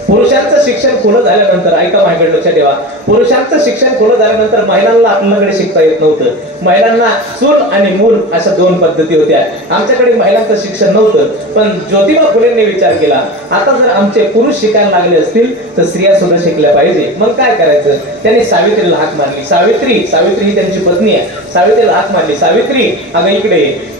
पुरुषांचं शिक्षण खुलं झाल्यानंतर, ऐका माझ्याकडे लक्षात ठेवा, पुरुषांचं शिक्षण खुलं झाल्यानंतर महिलांना आपल्याकडे शिकता येत नव्हतं. महिलांना चूल आणि मूल अशा 2 पद्धती होत्या. आमच्याकडे महिलांचं शिक्षण नव्हतं. पण ज्योतिबा फुलेंनी विचार केला, आता जर आमचे पुरुष शिकायला लागले असतील तर स्त्रिया सुद्धा शिकल्या पाहिजे. मग काय करायचं? त्यांनी सावित्रीला हाक मारली. सावित्री ही त्यांची पत्नी आहे. सावित्रीला हाक मारली, सावित्री अगं इकडे,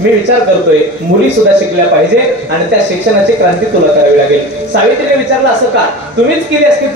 मी विचार करतोय मुली सुद्धा शिकल्या पाहिजे आणि त्या शिक्षणाची क्रांती तुला करावी लागेल. सावित्रीने विचारलं, असं का? तुम्हीच केली असती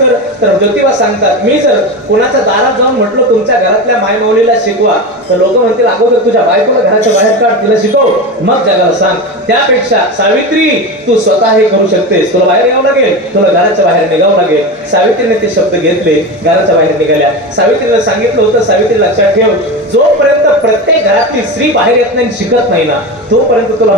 तर ज्योतिबा सांगतात, मी जर कुणाच्या दारात जाऊन म्हटलं तुमच्या घरातल्या मायमाऊलीला शिकवा, तर लोक म्हणतील अगोदर तुझ्या बायकोला घराच्या बाहेर काढ, तिला शिकव, मग जगाला सांग. त्यापेक्षा सावित्री तू स्वतः हे करू शकतेस. तुला बाहेर यावं लागेल, तुला घराच्या बाहेर निघावं लागेल. सावित्रीने ते शब्द घेतले, घराच्या बाहेर निघाल्या. सावित्रीला सांगितलं होतं, सावित्री लक्षात ठेव, जोपर्यंत प्रत्येक घरातली स्त्री बाहेर येत नाही, शिकत नाही ना, तोपर्यंत तुला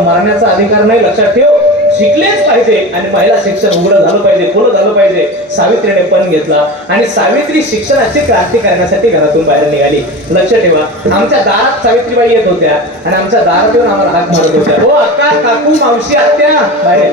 मारण्याचा अधिकार नाही. लक्षात ठेव, शिकलेच पाहिजे आणि महिला शिक्षण उघडं झालं पाहिजे, खुलं झालं पाहिजे. सावित्रीने पण घेतला आणि सावित्री शिक्षणाची क्रांती करण्यासाठी घरातून बाहेर निघाली. लक्ष ठेवा, आमच्या दारात सावित्रीबाई येत होत्या आणि आमच्या दारात येऊन आम्हाला हाक मारत होत्या. हो अक्का, काकू, मावशी, आत्या, बाहेर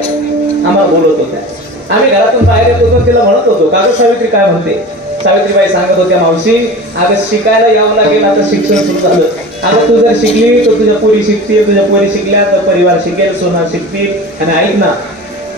आम्हाला बोलत होत्या. आम्ही घरातून बाहेर येत होतो, तिला म्हणत होतो, काकू सावित्री काय म्हणते? सावित्रीबाई सांगत होत्या, मावशी अगं शिकायला यावं लागेल, आता शिक्षण सुरू झालं. अगं तू जर शिकली तर तुझ्या पोरी शिकतील, तुझ्या पोरी शिकल्या तर परिवार शिकेल, सोना शिकतील. आणि ऐक ना,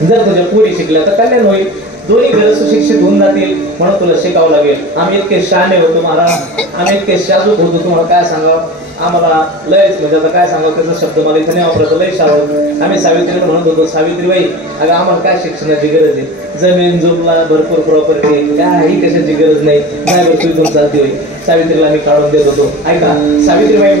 जर तुझ्या पोरी शिकल्या तर कल्याण होईल, दोन्ही घर सुशिक्षित होऊन जातील, म्हणून तुला शिकावं लागेल. आम्ही इतके शहाणे होतो महाराज, आम्ही इतके शाजूक होतो, तुम्हाला काय सांगावं, आम्हाला लयच म्हणजे आता काय सांगावं त्याचा शब्द मला इथे नाही वापरायचा, लय शावत. आम्ही सावित्रीला म्हणत होतो, सावित्रीबाई अगं आम्हाला काय शिक्षणाची गरज आहे, जमीन जुमला भरपूर प्रॉपर्टी, काही कशाची गरज नाही, नाही तू इथून चालती होईल. सावित्रीला आम्ही काढून देत होतो. ऐका, सावित्रीबाई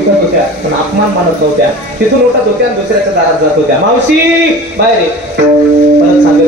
उठत होत्या पण अपमान मानत नव्हत्या. तिथून उठत होत्या आणि दुसऱ्याच्या दारात जात होत्या, मावशी बाहेर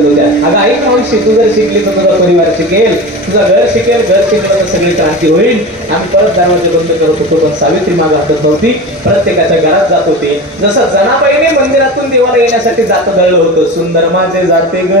सांगत होत्या, अगं ऐक मावशी, तू जर शिकली तर तुझा परिवार शिकेल, तुझं घर शिकेल, घर शिकलं तर सगळी क्रांती होईल. आम्ही परत दरवाजे बंद करत होतो, पण सावित्री मागं हटत नव्हती, प्रत्येकाच्या घरात जात होती. जसं जनाबाईने मंदिरातून देवाला येण्यासाठी जात दळलं होतं, सुंदर माझे जाते ग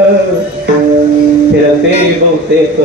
फिरते बहुतेक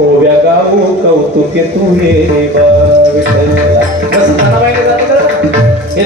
ओव्या गाऊ कौतुके तू हे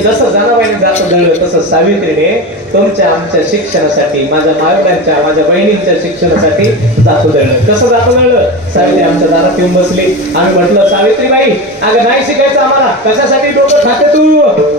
जसं जनाबाईने जात दळलं तसं सावित्रीने तुमच्या आमच्या शिक्षणासाठी, माझ्या मावळ्यांच्या, माझ्या बहिणींच्या शिक्षणासाठी जात दळलं. कसं जात दळलं? सावित्री आमच्या दारात येऊन बसली. आम्ही म्हटलं, सावित्रीबाई अगं नाही शिकायचं आम्हाला, कशासाठी डोकं खाते तू,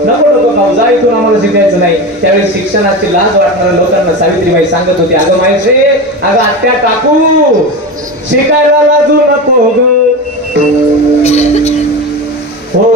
नको डोकं खाऊ, जा इथून, आम्हाला शिकायचं नाही. त्यावेळी शिक्षणाची लाज वाटणाऱ्या लोकांना सावित्रीबाई सांगत होती, अगं माहिती, अगं आत्या काकू शिकायला लाजू नको ग, हो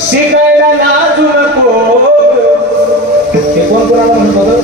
शिकायला लाजू नको. हे कोण कोणाला म्हणत होतं?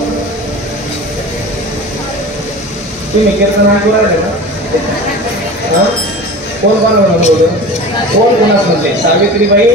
तुम्ही कीर्तन ऐकू राहिले ना? कोण कोणाला म्हणत होतं? कोण कोणाच म्हणले? सावित्रीबाई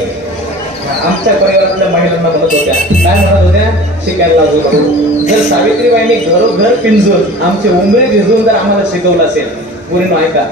आमच्या परिवारातल्या महिलांना म्हणत होत्या. काय म्हणत होत्या? शिकायला लाजू नको. जर सावित्रीबाईंनी घरोघर पिंजून आमचे उमरे भिजून जर आम्हाला शिकवलं असेल, मुलींनो ऐका,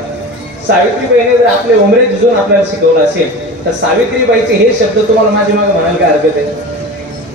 सावित्रीबाईने जर आपले उमरे भिजून आपल्याला शिकवलं असेल, तर सावित्रीबाईचे हे शब्द तुम्हाला माझ्या मागे म्हणायला काय हरकत आहे?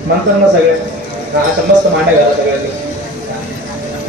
म्हणतात ना सगळे, अशा मस्त मांड्या घाला सगळ्यांनी,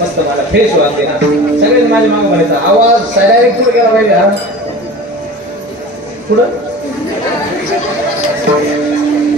मस्त मांडा फ्रेश वाटते ना, सगळ्यांनी माझ्या मागे म्हणायचा. आवाज डायरेक्ट पुढे गेला पाहिजे. हा पुढं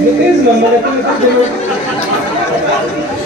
मी तेच म्हणणार,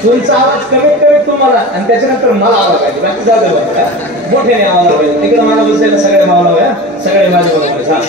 तुमचा आवाज कमीत कमी तुम्हाला आणि त्याच्यानंतर मला आला पाहिजे, बाकी जागा बघा मोठ्याने आवाज पाहिजे. तिकडे मला बसायला सगळे मावला, सगळे माझे बरोबर.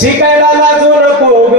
शिकायला लाजू नको ग,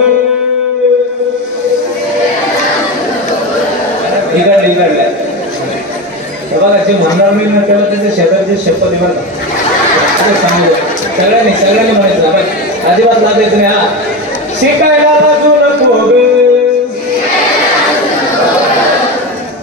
इकडल्या बघा, जे म्हणणार मी न केलं त्याच्या शेजारचे शपथ बघा सगळ्यांनी म्हणायचं, अजिबात लाजायचं नाही. हा शिकायला लाजू नको ग,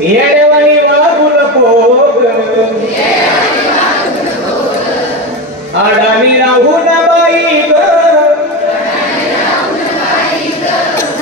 येडेवाणी वागू नको ग, अडाणी राहू न बाई ग,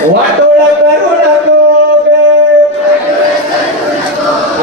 वाटोळ करू नको ग.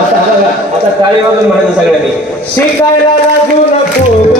आता बघा, आता टाळी वाजून म्हणायचं सगळ्यांनी, शिकायला लाजू नको ग,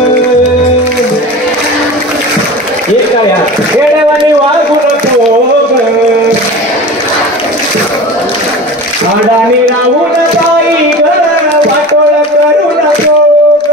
एक काय येडेवाणी वागू नको ग, अडाणी राहू न बाई ग, वाटोळ करू नको ग.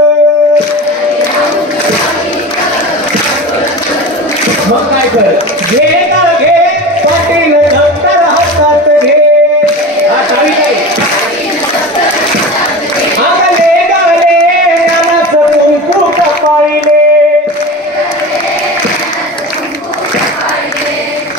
मग काय कर, घे का घे पाटील दप्तर हातात घे, टाळी काय आगले गाले नानाचं कुंकू कपाळीले,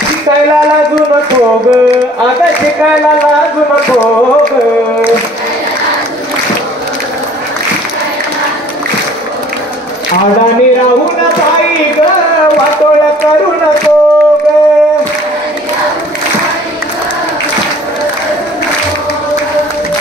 शिकायला लाजू नको ग, अगं शिकायला लाजू नको ग, अडाणी राहू न बाई ग, वाटोळ करू नको ग.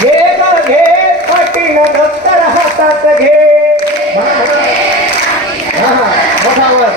घे ग घे पाटील दप्तर हातात घे, मोठा आवाज,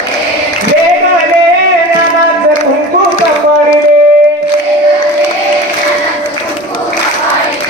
घे ग घे नानाचं कुंकू कपाळीले,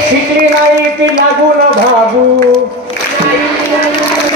शिकली नाही ती लागून भागू,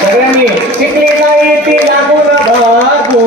सगळ्यांनी शिकली नाही ती लागून भागू,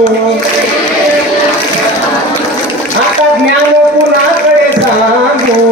आता ज्ञान कुणाकडे सांगू,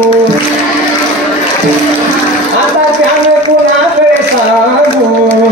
आता ज्ञान कुणाकडे सांगू,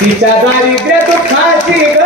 तिच्या दारिद्र्य दुःखाची ग,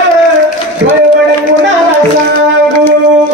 बळवड कुणाला सांगू.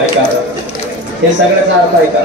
ऐका, हे सगळ्याचा अर्थ ऐका.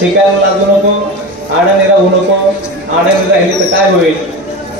शिकायला लाजू नको, अडाणी राहू नको. अडाणी राहिली तर काय होईल?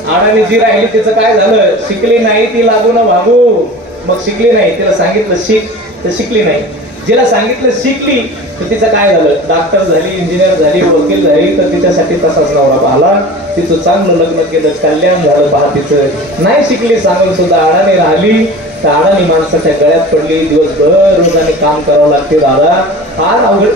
अडाणी जी राहिली तिचं काय झालं? शिकली नाही ती लागू न भागू. मग शिकली नाही, तिला सांगितलं शिक तर शिकली नाही. जिला सांगितलं शिकली तर तिचं काय झालं? डॉक्टर झाली, इंजिनियर झाली, वकील झाली, तर तिच्यासाठी तसाच नवरा पाहला. तिचं चांगलं लग्न केलं, कल्याण झालं पहा तिचं. नाही शिकली सांगून सुद्धा अडाणी राहिली तर अडाणी माणसाच्या गळ्यात पडली. दिवसभर रोजाने काम करावं लागते दादा. फार अवघड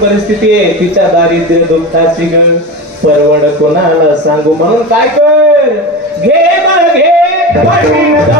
परिस्थिती आहे. तिच्या दारिद्र्य दुःखाची ग परवड कोणाला सांगू. म्हणून काय कर, घे मग घे, दप्तर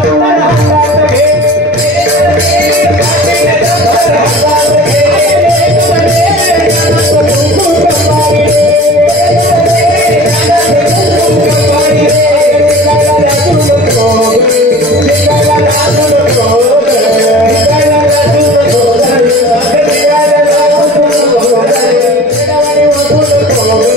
हातात घे.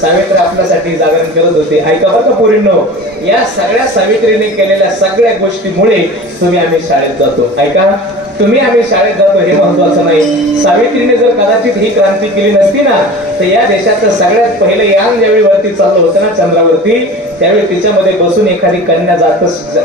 सावित्री आपल्यासाठी जागरण करत होते. ऐका बरं का पोरींनो, या सगळ्या सावित्रीने केलेल्या सगळ्या गोष्टीमुळे तुम्ही आम्ही शाळेत जातो. ऐका, तुम्ही आम्ही शाळेत जातो हे महत्वाचं नाही. सावित्रीने जर कदाचित ही क्रांती केली नसती ना, तर या देशाचं सगळ्यात पहिलं यान ज्यावेळी वरती चाललं होतं ना चंद्रावरती, त्यावेळी तिच्यामध्ये बसून एखादी कन्या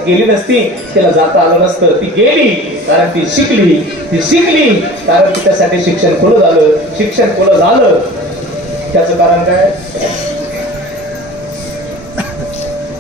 गेली नसती, तिला जाता आलं नसतं. ती गेली कारण ती शिकली कारण तिच्यासाठी शिक्षण खुलं झालं. शिक्षण खुलं झालं त्याचं कारण काय?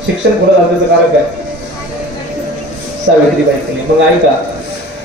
शिक्षण खुलं झालं त्याचं कारण काय? सावित्रीबाई केली. मग ऐका,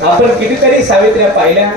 आपण कितीतरी सावित्र्या पाहिल्या,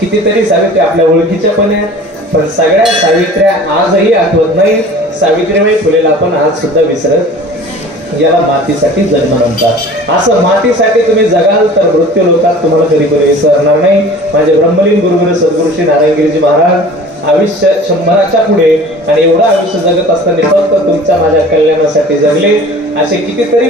कितीतरी सावित्र्या आपल्या ओळखीच्या पण आहेत, पण सगळ्या सावित्र्या आजही आठवत नाही. सावित्रीबाई फुलेला आपण आज सुद्धा विसरत. याला मातीसाठी जन्म म्हणतात. असं मातीसाठी तुम्ही जगाल तर मृत्यू लोकात तुम्हाला कधी कधी विसरणार नाही. माझे ब्रह्मलीन गुरुवर सद्गुरू श्री नारायणगिरीजी महाराज आयुष्य 100च्या पुढे आणि एवढं आयुष्य जगत असताना फक्त तुमच्या माझ्या कल्याणासाठी जगले. असे कितीतरी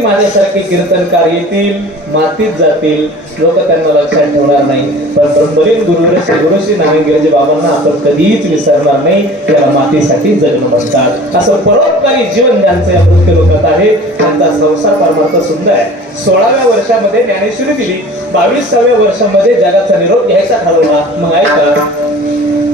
माझ्यासारखे कीर्तनकार येतील, मातीत जातील, लोक त्यांना लक्षात ठेवणार नाही. पण ब्रह्मलीन गुरु श्री नारायणगिरीजी बाबांना आपण कधीच विसरणार नाही. त्याला मातीसाठी जगणं म्हणतात. असं परोपकारी जीवन ज्यांचं या मृत्यू लोकात आहे, त्यांचा संसार परमार्थ सुंदर आहे. 16व्या वर्षामध्ये ज्ञानेश्वरी दिली, 22व्या वर्षामध्ये जगाचा निरोप घ्यायचा ठरवला. मग ऐका,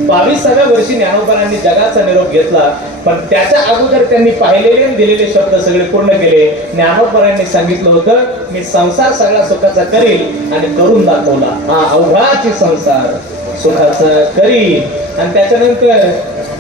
22व्या वर्षी ज्ञानोबांनी जगाचा निरोप घेतला, पण त्याच्या अगोदर त्यांनी पाहिलेले आणि दिलेले शब्द सगळे पूर्ण केले. ज्ञानोबांनी सांगितलं होतं, मी संसार सगळा सुखाचा करील आणि करून दाखवला. हा अवघाची संसार सुखाचा करील. आणि त्याच्यानंतर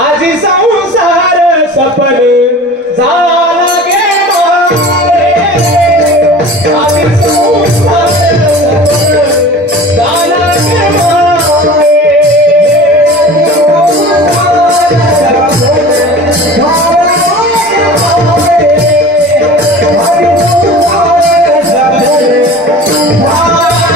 आजी संसार सफल झाला गे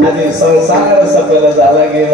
आजी संसार सफल झाला गे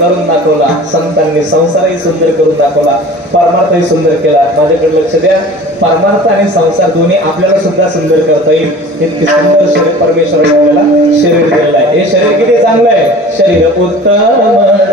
करून दाखवला. संतांनी संसारही सुंदर करून दाखवला, परमार्थही सुंदर केला. माझ्याकडे लक्ष द्या, परमार्थ आणि संसार दोन्ही आपल्याला सुद्धा सुंदर करता येईल. इतके सुंदर शरीर परमेश्वराने आपल्याला शरीर दिलेलं आहे. हे शरीर किती चांगलं आहे, शरीर उत्तम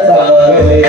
चांगले.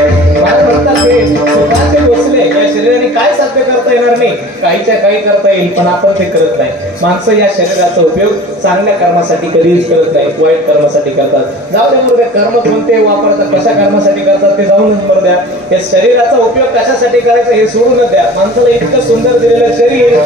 सुखाचे बसले या शरीराने काय साध्य करता येणार नाही, काहीच्या काही करता येईल, पण आपण ते करत नाही. माणसं या शरीराचा उपयोग चांगल्या कर्मासाठी कधीच करत नाही, वाईट कर्मासाठी करतात. जाऊ द्या मग, कर्म कोणते वापरतात, कशा कर्मासाठी करतात ते जाऊनच बरं द्या. या शरीराचा उपयोग कशासाठी करायचा हे सोडूनच द्या. माणसाला इतकं सुंदर दिलेलं शरीर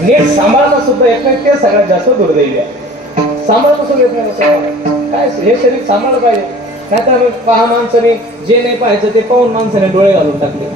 नीट सांभाळणं सुद्धा येत नाही, ते सगळ्यात जास्त दुर्दैवी आहे. सांभाळणं सुद्धा येत नाही. काय हे शरीर सांभाळलं पाहिजे. नाहीतर पहा, माणसाने जे नाही पाहायचं ते पाहून माणसाने डोळे घालून टाकले,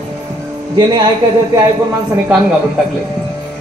जे नाही ऐकायचं ते ऐकून माणसाने कान घालून टाकले,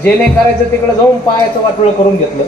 जे नाही करायचं तिकडे जाऊन पायाचं वाटोळं करून घेतलं.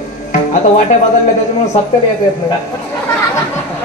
आता वाट्या बदलल्या त्याच्यामुळे सत्याला येत नाही,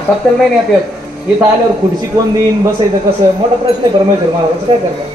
सत्याला नाही येत येत. इथं आल्यावर खुर्ची कोण देईन, बसायचं कसं, मोठा प्रश्न आहे परमेश्वर महाराज. काय करणार,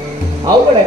अवघड आहे.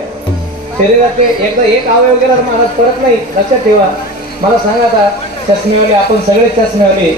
शरीरात एकदा एक अवयव गेला तर महाराज परत नाही. लक्षात ठेवा. मला सांगा, आता चष्मेवाले आपण सगळे चष्मेवाले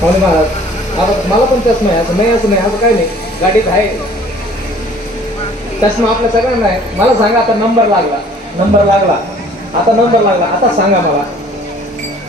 म्हणून महाराज, आता मला पण चष्मा आहे असं नाही, असं नाही, असं काही नाही. गाडीत आहे चष्मा आपल्या सगळ्यांना आहे. मला सांगा, आता नंबर लागला, आता नंबर लागला. आता सांगा मला,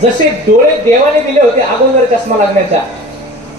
जसे डोळे देवाने दिले होते अगोदर चष्मा लागण्याच्या,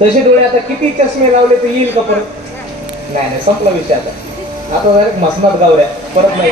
तसे डोळे आता किती चष्मे लावले तर येईल का परत? नाही, संपला विषय. आता डायरेक्ट मसनात गावऱ्या, परत नाही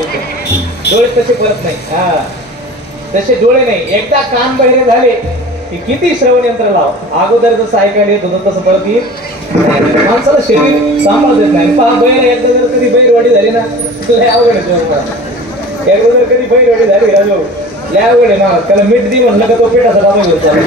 डोळे तसे, परत नाही. हा, तसे डोळे नाही. एकदा कान बहिरे झाले की किती श्रवण यंत्र लाव, अगोदर जसं ऐकायला येत होतं तसं परत येईल. माणसाला शरीर सांभाळ देत नाही. पहा, बैल एकदा जर कधी बैरवाडी झाली ना, तुला अवघड आहे. एकदा जर कधी बैरवाडी झाली राजू, या अवघड आहे ना. त्याला मीठ दे म्हणलं का तो पिठाचा डबा घेऊन चालू,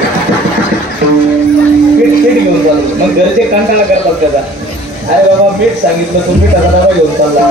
पीठ घेऊन चालू. मग घरचे कंटाळा करतात त्याचा, अरे बाबा मीठ सांगितलं तू मिठाचा डबा घेऊन चालला.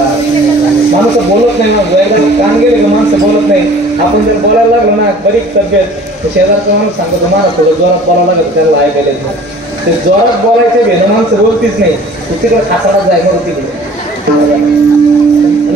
माणसं बोलत नाही. मग कान गेले का माणसं बोलत नाही. आपण जर बोलायला लागलो ना, बरीच तब्येत, शेजारचा माणूस सांगतो मला थोडं जोरात बोलावं लागत, त्याला ऐकायला येत नाही. ते जोरात बोलायचं भेद माणसं बोलतीच नाही. तू तिकडे खासालाच जाय मग तिकडे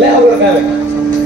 लय अवघड काय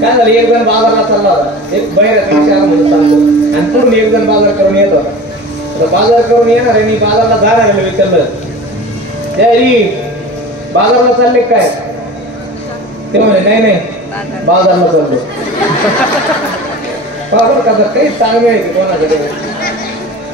काय झालं. एक जण बाजारला चालला होता. एक बैराचा विचार म्हणून चालतो आणि पूर्ण एक जण बाजार करून येत होता. आता बाजार करून येणार आणि बाजारला जाणार विचारलं त्यारी बाजारला चालले काय. ते म्हणे नाही नाही बाजारला चाललो. बाजार का काही ताळमेळ आहे कोणाकडे.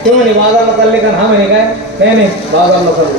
ते म्हणे बाजारला चालले का. हा म्हणे काय नाही नाही बाजारला चाललो.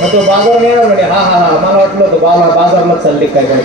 मग तो बाजार येणार म्हणे हा हा हा मला वाटलं होतं बाजारला चालले काय काय.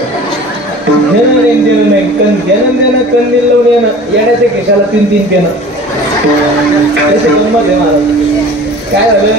देणं देणं नाही देणं देणं कंदील लावून येणं येण्याच्या केशाला 3-3 देणं. त्याची गंमत आहे महाराज. काय झालं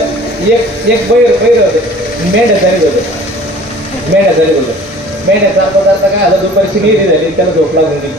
एक बैर होते मेंढ्या चालत होतं. मेंढ्या चालता काय झालं दुपारची नेरी झाली त्याला झोप लागून गेली.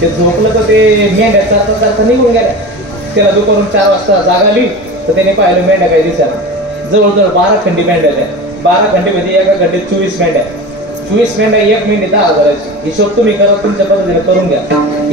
ते झोपलं तर ते मेंढ्या चालता निघून गेल्या. त्याला दुपारून 4 वाजता जाग आली तर त्याने पाहिलं मेंढ्या काही दिसेना. जवळजवळ 12 खंडी मेंढ्या त्या. 12 खंडीमध्ये एका खंडीत 24 मेंढ्या. 24 मेंढ्या एक मेंढी 10,000ची. हिशोब तुम्ही करत तुमच्या पद्धतीने करून घ्या.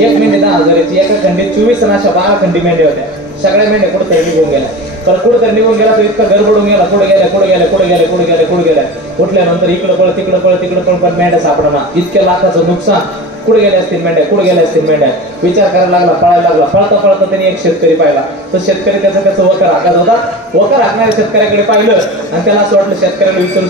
एक मेंढी 10,000ची. एका खंडीत 24 आणि अशा 12 खंडी मेंढ्या होत्या. सगळ्या मेंढ्या कुठेतरी निघून गेल्या. तर कुठेतरी निघून गेला तो इतका गडबडून गेला. कुठे गेल्या उठल्यानंतर इकडं पळ तिकडं पळ पण मेंढ्या सापडणार. इतक्या लाखाचं नुकसान. कुठे गेल्या असतील मेंढ्या विचार करायला लागला. पळायला लागला. पळता त्यांनी एक शेतकरी पाहिला. तो शेतकरी त्याचं वकर हाकत होता. वकर हाकणाऱ्या शेतकऱ्याकडे पाहिलं आणि त्याला असं वाटलं शेतकऱ्याला विचारून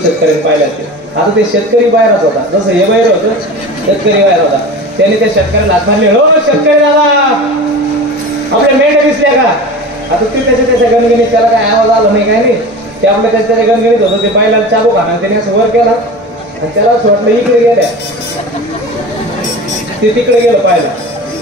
शेतकऱ्याने पाहिलं असेल. आता ते शेतकरी बाहेरच होता. जसं हे बाहेर होतं शेतकरी बाहेर होता. त्याने त्या शेतकऱ्याला हात मारले. हो शेतकरी दादा आपल्या मेंढ्या दिसल्या का. आता ते त्याच्या गणगणित त्याला काय आवाज आला नाही काय नाही. ते आपल्या त्याच्या गणगणित होतं. ते बायला चाबू खाणार त्याने असं वर केला आणि त्याला असं वाटलं इकडे गेल्या. ते तिकडे गेलं पाहिलं.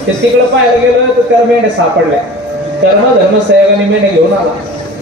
ते तिकडे पाहायला गेलं तर त्याला मेंढ्या सापडल्या. धर्म सहयोगाने मेंढ्या घेऊन आला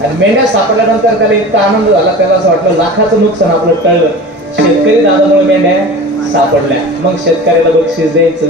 आणि मेंढ्या सापडल्यानंतर त्याला इतका आनंद झाला. त्याला असं वाटलं लाखाचं नुकसान आपलं टळलं. शेतकरी दादामुळे मेंढ्या सापडल्या. मग शेतकऱ्याला बक्षीस द्यायचं.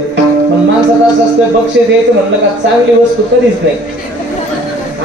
पण माणसाचं असं असतं बक्षीस द्यायचं म्हणलं का चांगली वस्तू कधीच नाही.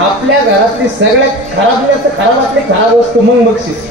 आपल्या घरातली सगळ्यात खराब वस्तू मग बक्षीस.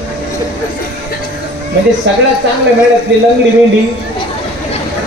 म्हणजे सगळ्यात चांगल्या मेंढ्यातली लंगडी मेंढी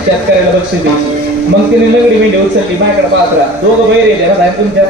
शेतकऱ्याला बक्षीस द्यायची. मग तिने लंगडी मेंढी उचलली. माझ्याकडे पाहत राहा. दोघं बैर येते ना तुमच्या.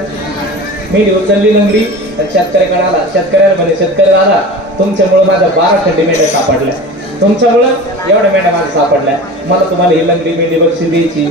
मेंढी उचलली लंगडी शेतकऱ्याकडे आला. शेतकऱ्याला म्हणे शेतकरी दादा तुमच्यामुळे माझ्या 12 खंडी मेंढ्या सापडल्या. तुमच्यामुळं एवढ्या मेंढ्या माझ्या सापडल्या. मला तुम्हाला ही लंगडी मेंढी बक्षीस द्यायची.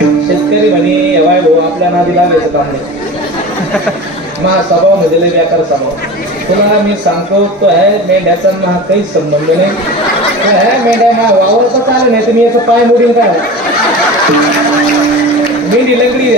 शेतकरी म्हणे एवढा भाऊ आपल्या नादी लागायचं काम नाही. माझा स्वभाव म्हणजे लय बेकार स्वभाव. तुला मी सांगतो तो आहे मेंढ्याचा माझा काहीच संबंध नाही. मेंढ्या माझ्या वावरतच आलं नाही तर मी याचा पाय मोडीन काय. मेंढी लंगडी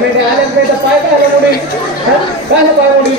मेंढ्या आल्याच नाही तर पाय काय मोडीन काय पाय मोडीन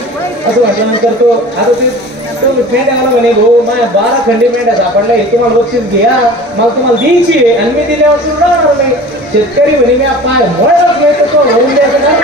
असं म्हटल्यानंतर तो आता तो मेंढ्या मला म्हणे भाऊ माझ्या 12 खंडी मेंढ्या सापडल्या. हे तुम्हाला बक्षीस घ्या. मला तुम्हाला द्यायची आहे आणि मी दिल्यावर सुद्धा नाही. शेतकरी म्हणे मी पाय मोडच नाही तर तो भरून द्यायचं काय.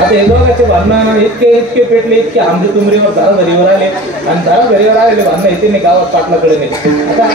आता हे दोघांचे भांडणं इतके पेटले. इतके आमचे तुमरीवर धराधरीवर आले आणि धराधरीवर आलेले भांडणं येते गावात पाटलाकडे नाही. आता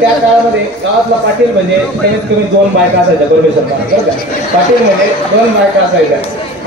त्या काळामध्ये गावातला पाटील म्हणजे कमीत कमी 2 बायका असायच्या. परमेश्वर बरं का. पाटील म्हणजे 2 बायका असायच्या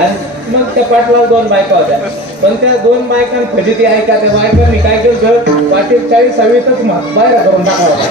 आणि मग त्या पाटलाला 2 बायका होत्या. पण त्या 2 बायकां फजिती आहे का. त्या बायकांनी काय केलं पाटील 40-40तच बाहेर करून टाकला होता.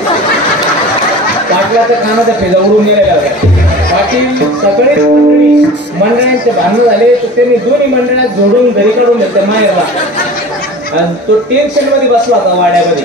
पाटलाच्या कानाच्या फेजा उडून गेलेल्या होत्या. पाटील सगळेच मंडळांचे भांडण झाले तर त्यांनी दोन्ही मंडळात जोडून घरी काढून घेतल्या माहेरला. आणि तो टेन्शन मध्ये बसला होता वाड्यामध्ये.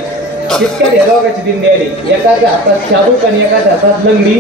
तितक्यात ह्या दोघांची दिंडी आली. एकाच्या हातात चाबूक आणि एकाच्या हातात लंगडी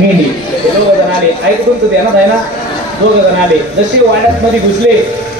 मेंढी. हे 2 जण आले. ऐकून तर ध्यानात आहे ना. 2 जण आले. जसे वाड्यात मध्ये घुसले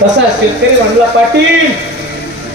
तसा शेतकरी म्हणला पाटील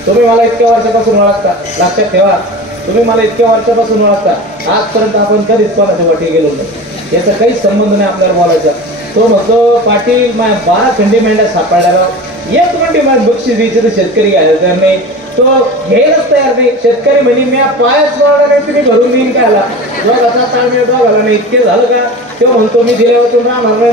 तुम्ही मला इतक्या वर्षापासून ओळखता. लक्षात ठेवा तुम्ही मला इतक्या वर्षापासून ओळखता. आजपर्यंत आपण कधीच कोणाच्या वाटी गेलो नाही. याचा काहीच संबंध नाही आपल्याला बोलायचा. तो म्हणतो पाटील माझ्या 12 खंडी मेंढ्या सापडल्या. एक खंडी माझ्या बक्षीस द्यायची तर शेतकरी घ्यायला तयार नाही. तो घ्यायलाच तयार नाही. शेतकरी म्हणे मी पायच वाढला नाही तुम्ही भरून देईन काय आला. दोघाचा ताळमेळ दोघाला नाही. इतके झालं का. तो म्हणतो मी दिल्यावर राहणार नाही.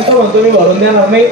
तो म्हणतो मी भरून देणार नाही.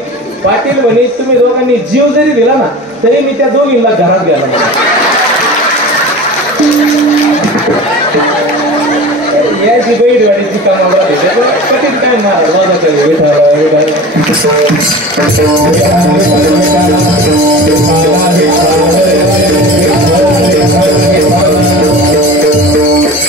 पाटील म्हणे तुम्ही दोघांनी जीव जरी दिला ना तरी मी त्या दोघींना घरात गेला. याची बैठवाडीची कामाला कठीण काय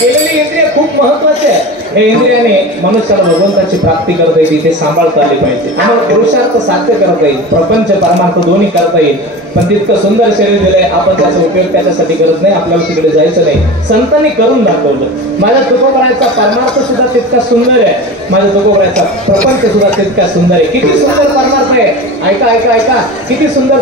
केलेली इंद्रिय खूप महत्वाचे आहे. हे इंद्रियाने मनुष्याला भगवंताची प्राप्ती करता येईल ते सांभाळता आले पाहिजे. आम्हाला पुरुषार्थ साध्य करता येईल, प्रपंच परमार्थ दोन्ही करता येईल, पण तितकं सुंदर शरीर दिलंय आपण त्याचा उपयोग त्याच्यासाठी करत नाही. आपल्याला तिकडे जायचं नाही. संतांनी करून दाखवलं. माझ्या तुकोबरायचा परमार्थ सुद्धा तितका सुंदर आहे, माझ्या तुकोबरायचा प्रपंच सुद्धा तितका सुंदर आहे. किती सुंदर परमार्थ आहे, ऐका ऐका ऐका, किती सुंदर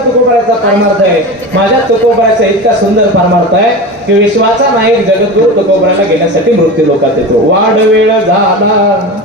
तुकोबरायचा परमार्थ आहे. माझ्या तुकोबरायचा इतका सुंदर परमार्थ आहे की विश्वाचा नायक जगद्गुरु तुकोबरायला घेण्यासाठी मृत्यू लोकात येतो. वाढ वेळ झाला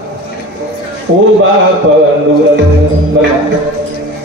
उभा पंडुरंग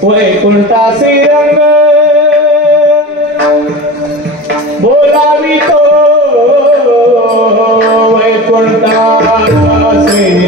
वैकुंठासी रंग बोलावी तो वैकुंठासी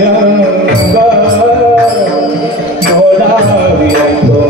रंग बोलावी तो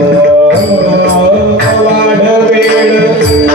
वाढ वेळ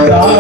झाला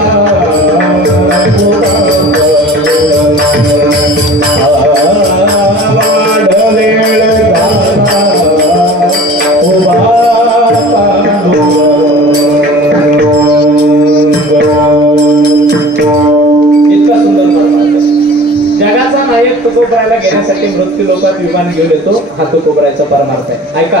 तुकोबरायला घेण्यासाठी मृत्यू लोकात विमान घेऊन येतो. हा तुकोबरायचा परमार्थ आहे. ऐका,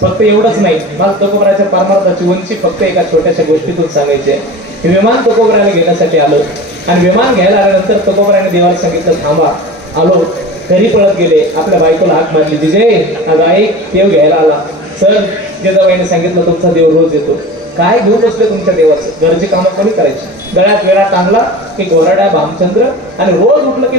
फक्त एवढंच नाही, मला तुकोबरायच्या परमार्थाची उंची फक्त एका छोट्याशा गोष्टीतून सांगायची आहे. विमान तुकोबरायला घेण्यासाठी आलं आणि विमान घ्यायला आल्यानंतर तुकोबरायने देवाला सांगितलं थांबा. आलो, घरी पळत गेले. आपल्या बायकोला हाक मारली, जिजे अगं आई देव घ्यायला आला. सर जिजाबाईने सांगितलं तुमचा देव रोज येतो. काय घेऊन बसले तुमच्या देवाचं? घरची कामं कोणी करायची? गळ्यात वेळा टांगला की गोराड्या भामचंद्र आणि रोज उठलं की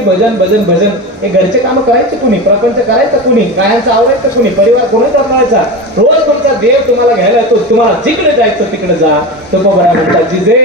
भजन भजन भजन. हे घरचे कामं करायचे कुणी? प्रपंच करायचं कुणी? गायांचं आवरायचं कुणी? परिवार कोणी चालवायचा? रोज तुमचा देव तुम्हाला घ्यायला येतो. तुम्हाला जिकडे जायचं तिकडे जा. तुकोबराय म्हणतात जिजे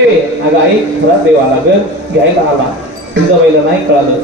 अगं आई खरा देव आला ग, घ्यायला आला. जिजाबाईला नाही कळालं.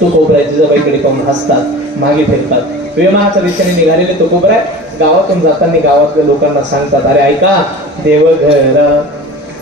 तुकोबराय जिजाबाईकडे पाहून हसतात, मागे फिरतात. विमानाच्या दिशेने निघालेले तुकोबराय गावातून जाताना गावातल्या लोकांना सांगतात, अरे ऐका, देवघर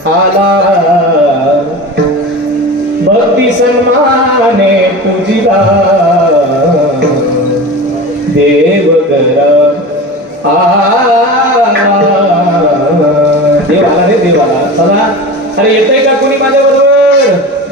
आला भक्ती सन्माने पूजिला. देवघर आला, देव आला रे, देव आला. चला, अरे येतंय का कोणी माझ्या बरोबर?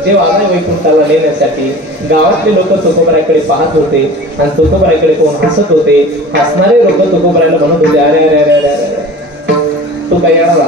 देव आला वैकुंठाला नेण्यासाठी. गावातले लोक तुकोबरायकडे पाहत होते आणि तुकोबरायकडे कोण हसत होते. हसणारे लोक तुकोबरायला म्हणत होते, अरे अरे अरे अरे अरे तू काय येणार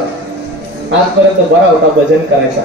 आजपर्यंत बरा होता भजन करायचा,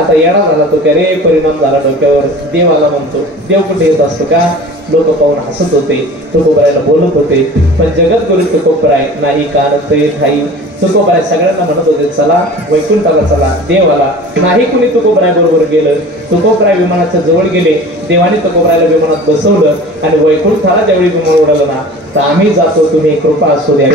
आता येडा झाला तो. काय रे परिणाम झाला डोक्यावर. देव आला म्हणतो. देव कुठे येत असतो का? लोक पाहून हसत होते, तुकोबरायला बोलत होते. पण जगद्गुरु तुकोबराय नाही कानते ठाई. तुकोबराय सगळ्यांना म्हणत होते चला वैकुंठाला चला, देव आला. नाही कुणी तुकोबराय बरोबर गेलं. तुकोबराय विमानाच्या जवळ गेले. देवाने तुकोबरायला विमानात बसवलं आणि वैकुंठाला ज्यावेळी विमान उडालं ना, तर आम्ही जातो, तुम्ही कृपा असू द्या,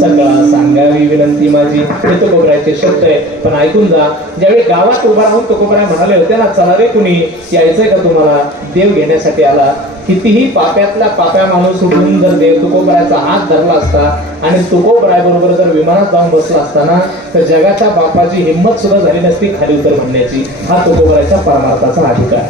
सगळा सांगावी विनंती माझी. हे तुकोबरायचे शब्द आहे, पण ऐकून जा. ज्यावेळी गावात उभा राहून तुकोबराय म्हणाले होते ना, चला रे कुणी यायचंय का तुम्हाला? देव घेण्यासाठी आला. कितीही पाप्यातला पाप्या माणूस उठून जर देव तुकोबरायचा हात धरला असता आणि तुकोबराय बरोबर जर विमानात जाऊन बसला असताना, तर जगाच्या बापाची हिंमत सुद्धा झाली नसती खाली उतर म्हणण्याची. हा तुकोबरायचा परमार्थाचा अधिकार,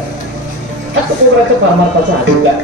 हा तुकोबरायच्या परमार्थाचा अधिकार.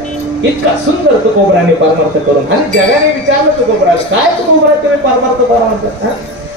इतका सुंदर तुकोबरायने परमार्थ करून. आणि जगाने विचारलं तुकोबरायला, काय तुकोबराय तुम्ही परमार्थ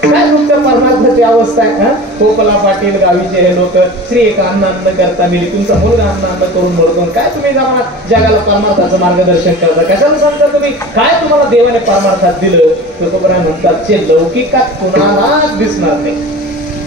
काय तुमच्या परमार्थाची अवस्था आहे? कोकला पाटील गावीचे हे लोक श्री एक अन्न करता मिली, तुमचा मुलगा अन्न करून मरतो. काय तुम्ही जगाला परमार्थाचं मार्गदर्शन करता? कशाला सांगता तुम्ही? काय तुम्हाला देवाने परमार्थात दिलं? तुकोबराय म्हणतात, जे लौकिकात कुणालाच दिसणार नाही,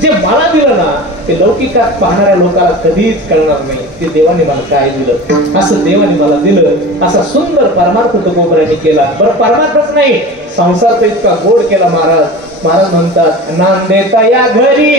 जे मला दिलं ना ते लौकिकात पाहणाऱ्या लोकांना कधीच कळणार नाही ते देवाने मला काय दिलं. असं देवाने मला दिलं. असा सुंदर परमार्थ तुकोबरायने केला. बरं, परमार्थच नाही, संसारचा इतका गोड केला महाराज. महाराज म्हणतात, नांदेता या घरी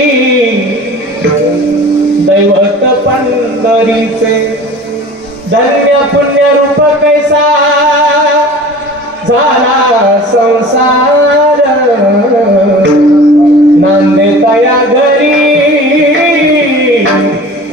दैवत पंढरीचे धन्य पुण्य रूप कैसा झाला संसार. नांदेता या घरी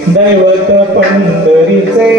दैवत पंढरीचे.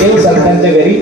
देव संतांच्या घरी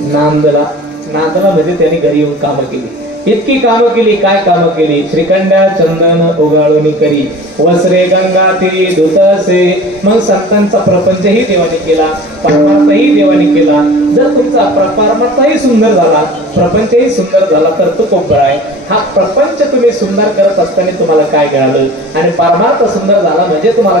नांदला. नांदला म्हणजे त्यांनी घरी येऊन कामं केली. इतकी कामं केली. काय कामं केली? श्रीखंड्या चंदन उगाळून करी, वस्त्रे गंगा ती धुतसे. मग संतांचा प्रपंचही देवाने केला. परमार्थही देवाने केला. जर तुमचा परमार्थही सुंदर झाला, प्रपंचही सुंदर झाला तर तो खूप आहे. हा प्रपंच तुम्ही सुंदर करत असताना तुम्हाला काय मिळालं आणि परमार्थ सुंदर झाला म्हणजे तुम्हाला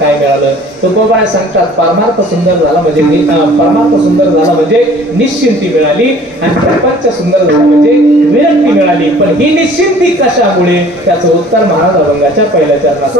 काय मिळालं. तुकोबाराय सांगतात परमार्थ सुंदर झाला म्हणजे परमार्थ सुंदर झाला म्हणजे निश्चिंती मिळाली आणि प्रपंच सुंदर झाला म्हणजे विरक्ती मिळाली. पण ही निश्चिंती कशामुळे, त्याचं उत्तर महाराज अभंगाच्या पहिल्या चरणात.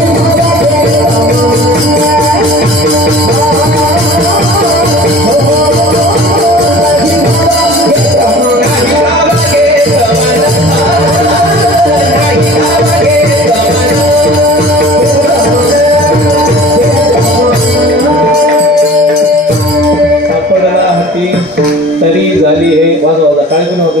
तरी झाली हे वाजवा वाजवा काळजी नव्हती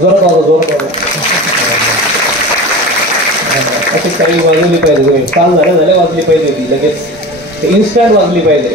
जोरात वाजवा जोरात वाजवा अशी टाळी वाजवली पाहिजे. काल झाले वाजली पाहिजे होती लगेच इन्स्टंट वाजली पाहिजे.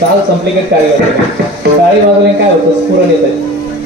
काल संपली की टाळी वाजली. टाळी वाजवणे काय होतं, स्फुरण येतं.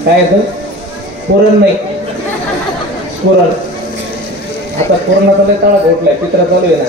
काय येतं, स्फुरण नाही स्फुरण. आता पूर्णाचा लय ताळा घोटलाय, पित्र चालू आहे ना.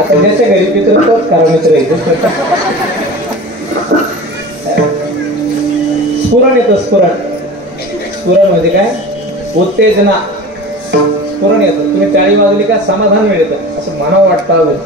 आता ज्याच्या घरी पित्र तोच खरा मित्र आहे. स्फुरण येतं स्फुरण. स्फुरण म्हणजे काय, उत्तेजना. स्फुरण येतं. तुम्ही टाळी वाजवली का समाधान मिळतं असं म्हणावं वाटतं.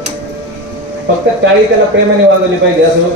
फक्त टाळी त्याला प्रेमाने वाजवली पाहिजे असं बघ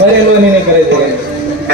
बरे लोणी नाही करायचे.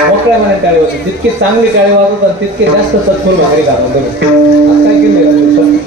मोकळ्या मनाने टाळी वाजवली, जितकी चांगली टाळी वाजवतात तितके जास्त सत्फुल भाकरी घालून. आज काय केलं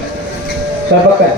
स्वयंपाक काय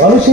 मनुष्य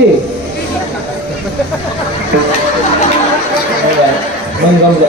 मग जमलं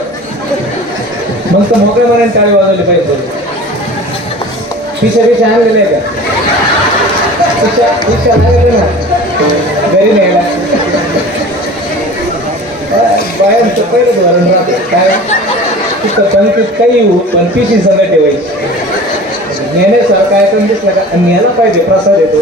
मग तर मोकळ्या मनाने टाळी वाजवली पाहिजे. पिशा आणलेले आहे का, पिशा लागले ना घरी न्यायला. बायांचं पहिलं धोरण राहते काय, तिथं पंक्तीत काही येऊ पण पिशी सगळं ठेवायची. नेण्यासारखा ऐकून दिसला का न्यायला पाहिजे, प्रसाद येतो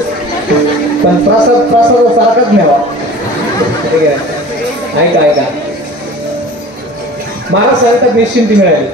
पण प्रसाद सारखाच न्यावा. ठीक आहे, ऐका महाराज सांगतात निश्चिंती मिळाली.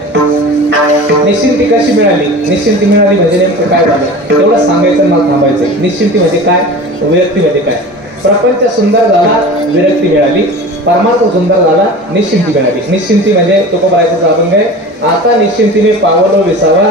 निश्चिंती कशी मिळाली, निश्चिंती मिळाली म्हणजे नेमकं काय झालं एवढं सांगायचं मला थांबायचं. निश्चिंती म्हणजे काय, विरक्ती म्हणजे काय. प्रपंच सुंदर झाला, विरक्ती मिळाली. परमार्थ सुंदर झाला, निश्चिंती मिळाली. निश्चिंती म्हणजे तुकोबारायचं अभंग आहे. आता निश्चिंतीने पावलो विसावा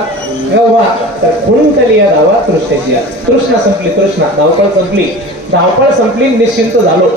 गव्हा तर खुणून तली या धावा तृष्णेची. तृष्णा संपली, तृष्णा धावपळ संपली, धावपळ संपली, निश्चिंत झालो.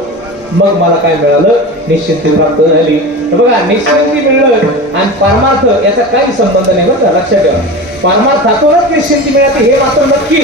मग मला काय मिळालं, निश्चिंती प्राप्त झाली. बघा निश्चिंती मिळलं आणि परमार्थ याचा काही संबंध नाही बरं, लक्षात ठेवा. परमार्थातूनच निश्चिंती मिळते हे मात्र नक्की.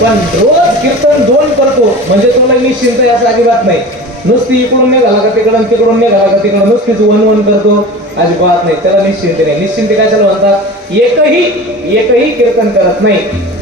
पण रोज कीर्तन 2 करतो म्हणजे तुला निश्चिंत याचा अजिबात नाही. नुसती इकडून निघाला का तिकडून, तिकडून निघाला का तिकडून, नुसतीच वन करतो अजिबात नाही, त्याला निश्चिंती नाही. निश्चिंती कशाला म्हणतात, एकही कीर्तन करत नाही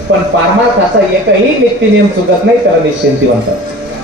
पण परमार्थाचा एकही नित्य नियम चुकत नाही त्याला निश्चिंती म्हणतात.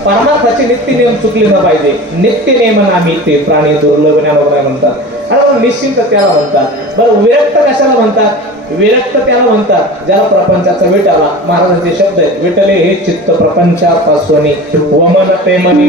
परमार्थाचे नित्य नियम चुकले न पाहिजे. नित्य नियमन आम्ही ते प्राणी दुर्लभ म्हणतात. आणि निश्चिंत त्याला म्हणतात. बरं विरक्त कशाला म्हणतात, विरक्त त्याला म्हणतात ज्याला प्रपंचाचा विट आला. महाराजांचे शब्द आहेत, विटले हे चित्त प्रपंचापासून वमन प्रेमनी.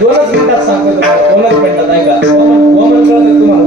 2च मिनिटात सांगतो तुम्हाला, 2च मिनिटात ऐका. वमन कळत तुम्हाला?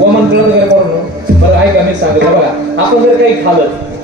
वमन कळत काय करून बरं ऐका, मी सांगितलं बघा. आपण जर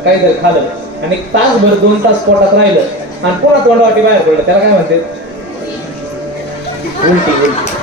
काही जर खाल्लं आणि तासभर 2 तास पोटात राहिलं आणि पुन्हा तोंडावाटी बाहेर पडलं, त्याला काय म्हणते?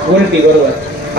उलटी. बरोबर.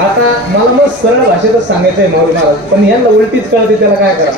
आता मला मग सरळ भाषेतच सांगायचंय माऊली महाराज, पण यांना उलटीच कळते, त्याला काय करा?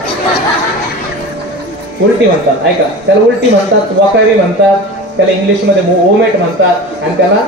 उलटी म्हणतात. ऐका, त्याला उलटी म्हणतात, वाकारी म्हणतात, त्याला इंग्लिशमध्ये ओमेट म्हणतात आणि त्याला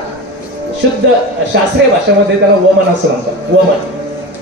शुद्ध शास्त्रीय भाषेमध्ये त्याला वमन असं म्हणतात. वमन.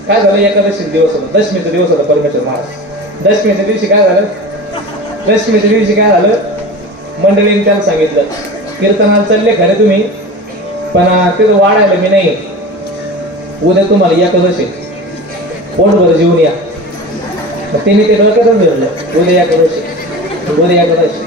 काय झालं? एकादशी दिवस होता, दशमीचा दिवस होता परमेश्वर महाराज. दशमीच्या दिवशी काय झालं? मंडळीने त्याला सांगितलं, कीर्तनाला चालले खरे तुम्ही, पण ते वाढायला मी नाही. उद्या तुम्हाला एकादशी, पोटभर जेवून या. मग त्यांनी ते डोक्यातच धरलं, उद्या एकादशी.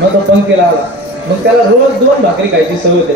मग तो पंक्तीला आला. मग त्याला रोज 2 भाकरी खायची सवय होती,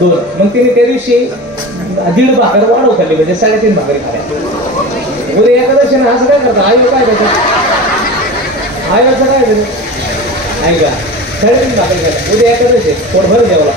2. मग तिने त्या दिवशी 1.5 भाकर वाढव खाल्ली, म्हणजे 3.5 भाकरी खाल्या. उद्या एकादशी ना असं काय करतात? आई काय करतात? आईचं काय झालं? ऐका, 3.5 भाकरी खाल्ल्या. उद्या एकादशी, पोटभर जेवला.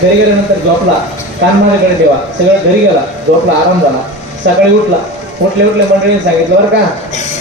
घरी गेल्यानंतर झोपला, कानमारेकडे ठेवा. सगळं घरी गेला, झोपला, आराम झाला. सकाळी उठले मंडळीने सांगितलं बरं का,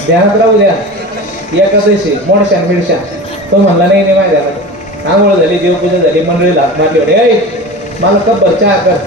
ध्यानात राहू द्या, एकादशी मोडशान मिडशान. तो म्हणला नाही माझ्या ध्यानात. आंघोळ झाली, देवपूजा झाली, मंडळीला हात मारली, म्हणे मला कपभर चहा कर.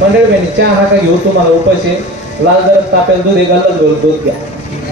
मंडळी म्हणे चहा नका घेऊ, तुम्हाला उपाशी. लाल जरद ताप्याला दूध, गल्लाच भरून दूध घ्या.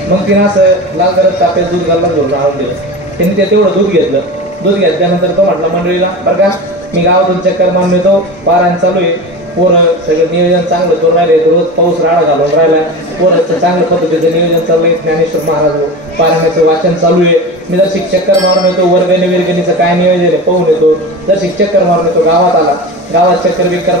मग तिनं असं लाल जरद ताप्याला दूध गल्लाच भरून आणून दिलं. त्यांनी ते तेवढं दूध घेतलं. दूध घेतल्यानंतर तो म्हटला मंडळीला, बरं का मी गावातून चक्कर मारून येतो, पारायण चालू आहे, पोरं सगळं नियोजन चांगलं करून राहिले, रोज पाऊस राडा घालून राहिला, पोरांचं चांगल्या पद्धतीचं नियोजन चालू आहे, ज्ञानेश्वर महाराज पारायणाचं वाचन चालू आहे. मी जर चक्कर मारून येतो, वर्गणीचं काय नियोजन आहे पाहून येतो. जर चक्कर मारून येतो, गावात आला, गावात चक्कर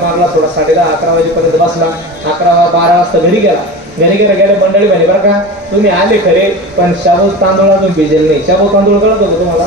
मारला, थोडा 10:30-11 वाजेपर्यंत बसला. 11-12 वाजता घरी गेले. मंडळी म्हणे बरं का तुम्ही आले खरे, पण शाबू तांदूळ अजून भिजेल नाही. शाबू तांदूळ कळत होतं तुम्हाला?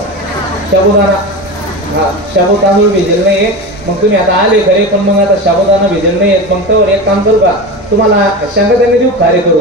शाबू तांदूळ भिजेल नाही. मग तुम्ही आता आले खरे, पण मग आता साबुदाणा भिजेल नाही. मग तर एक काम करू का, तुम्हाला शेंगादाणे देऊ खारे करू?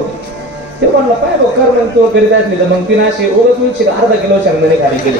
ते म्हणलं काय बघ कर, मग तो करीत असली तर मग तिने असे उगाच 1/2 किलो शेंगदाणे खाली केले.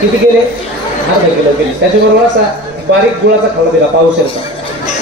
किती केले? 1/2 किलो केले. त्याच्याबरोबर असा बारीक गुळाचा खडा दिला, पावशेरचा.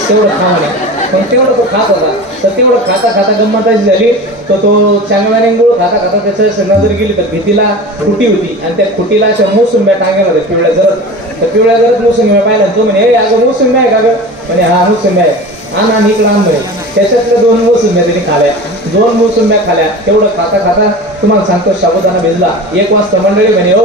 तेवढं खावाने. पण तेवढं तो खात होता. तर तेवढं खाता गंमत अशी झाली, तर तो शेंगदाणे गुळ खाता त्याचं नजर गेली तर भीतीला खुटी होती, आणि त्या खुटीला अशा मोसुंब्या टांगेल होत्या पिवळ्या जरद. तर पिवळ्या जरद मोसुंब्या पाहिल्या. तो म्हणे अगं मोसुंब्या आहे का गं? म्हणे हा मोसुंब्या आहे. आण इकडं आण म्हणे. त्याच्यातल्या 2 मोसुंब्या त्यांनी खाल्या. 2 मोसुंब्या खाल्या. तेवढं खाता तुम्हाला सांगतो साबुदाणा भिजला. 1 वाजता मंडळी म्हणे हो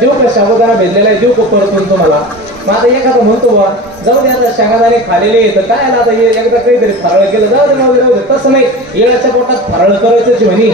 देऊ का साबुदाणा भिजलेला आहे, देऊ का परतून तुम्हाला? मग आता एखादा म्हणतो बा जाऊ दे, आता शेंगादाणे खालेले तर काय आता हे एकदा काहीतरी फराळ केलं, जाऊ दे. तसं नाही, येळाच्या पोटात फराळ करायचंच म्हणे.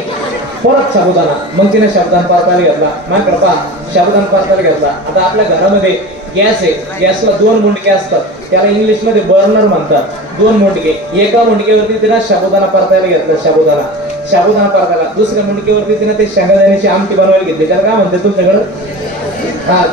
परत साबुदाणा. मग तिने साबुदाणा पारताला घेतला. माझ्याकडे पहा, साबुदाणा पारताला घेतला. आता आपल्या घरामध्ये गॅस आहे, गॅसला 2 मुंडके असतात, त्याला इंग्लिशमध्ये बर्नर म्हणतात. 2 मुंडके. एका मुंडकेवरती तिने साबुदाणा पारताला घेतला. साबुदाणा पारताला. दुसऱ्या मुंडकेवरती तिने ते शेंगादाण्याची आमटी बनवायला घेतली. त्याला काय म्हणते तुमच्याकडं?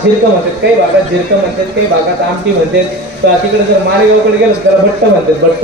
झिरकं म्हणतात. काही भागात झिरकं म्हणतात, काही भागात आमटी म्हणतात. तिकडे जर मालेगावकडे गेलं त्याला भट्ट म्हणतात, भट्ट.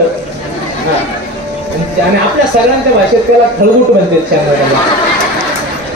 आणि आपल्या सगळ्यांच्या भाषेत त्याला खळगुट म्हणतात शेंगादाणा.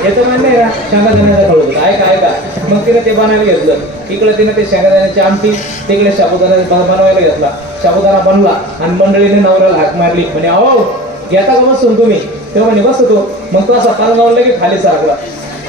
याचं मान्य आहे ना, शेंगादाण्याचा खळगुट. ऐका. मग तिने ते बनायला घेतलं. इकडे तिने ते शेंगादाण्याची आमटी, तिकडे साबुदाणा बनवायला घेतला. साबुदाणा बनला आणि मंडळीने नवऱ्याला हाक मारली. म्हणे अहो घेता का बसून तुम्ही? तेव्हा म्हणे बसतो. मग तो असा पालगावला की खाली सरकला.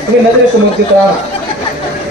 तुम्ही नजरेसमोर चित्र आणा.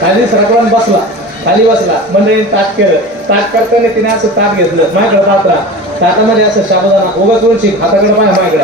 खाली सरकला बसला. खाली बसला. मंडळीने ताट केलं. ताट करताना तिने असं ताट घेतलं. माझ्याकडे ताटामध्ये असं साबुदाणा उगाच उलशिक, हाताकडे पाहिजे माझ्याकडे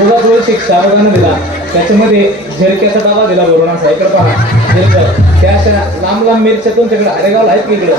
उगाच उलशिक साबुदाणा दिला. त्याच्यामध्ये झिरक्याचा डबा दिला भरून असा. इकडे पहा झिरकं. त्या अशा लांब मिरच्या तुमच्याकडे हरेगावला आहेत की इकडं?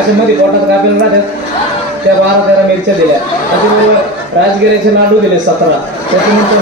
अशा मध्ये पोटात कापेला राहतात, त्या 12-13 मिरच्या दिल्या. त्याच्याबरोबर राजगिऱ्याचे लाडू दिले 17. त्याच्यानंतर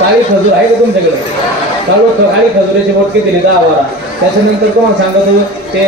काळी खजूर आहे का तुमच्याकडे? काळी खजुराचे बोटके दिले 10-12. त्याच्यानंतर तुम्हाला सांगतो ते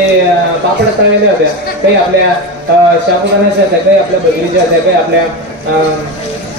पापड्या तळलेल्या होत्या. काही आपल्या साबुदाण्याच्या होत्या, काही आपल्या बजरीच्या होत्या, काही आपल्या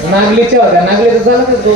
नागलीच्या होत्या. नागलीचं झालं का तो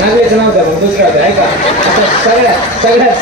नागलीचं नव्हत्या, मग दुसऱ्या होत्या. ऐका, आता सगळ्या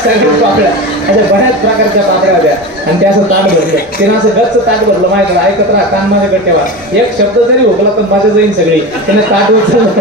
पापड्या अशा बऱ्याच प्रकारच्या पापड्या होत्या. आणि ते असं ताट भरलं. तिनं असं गच्च ताट भरलं माझ्याकडे, ऐकत राहा, कान माझ्या गट्टेवा, एक शब्द जरी भोगला तर माझं जाईन सगळी. तिने ताट उचललं,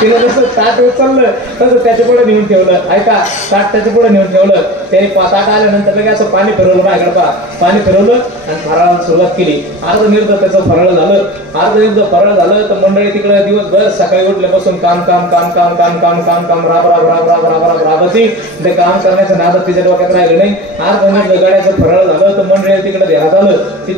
तिनं जसं ताट उचललं तसं त्याच्या पुढे नेऊन ठेवलं. ऐका, ताट त्याच्या पुढे नेऊन ठेवलं. त्याने ताट आल्यानंतर लगेच असं पाणी फिरवलं माझ्याकडे पहा, पाणी फिरवलं आणि फराळाला सुरुवात केली. अर्ध निर्ध त्याचं फराळ झालं. अर्ध निर्ध फराळ झालं तर मंडळी तिकडे दिवसभर सकाळी उठल्यापासून काम काम काम काम काम काम काम काम राब राब राब राब राब राब राबती. ते काम करण्याचं नादात तिच्या डोक्यात राहिलं नाही. अर्ध निर्ध गड्याचं फराळ झालं तर मंडळी तिकडे ध्यानात आलं. ती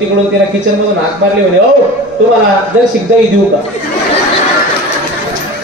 तिकडून तिला किचन मधून हाक मारली, म्हणे ओ तुम्हाला जर शिकदाई देऊ का?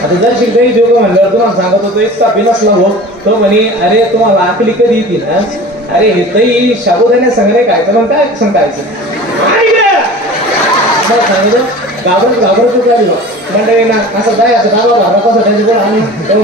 आता जर शिकदाई देऊ का म्हणल्यावर तुम्हाला सांगत होतो इतका बिनसला हो. तो म्हणे अरे तुम्हाला आकली कधी येते ना? अरे हे दही शाबुदाण्या संघ खायचं मग काय सांगायचं सांगितलं. घाबरतच लागलो मंडळीना. असं दह्याचा डाबा भरला कसा त्याच्यापुढे आणून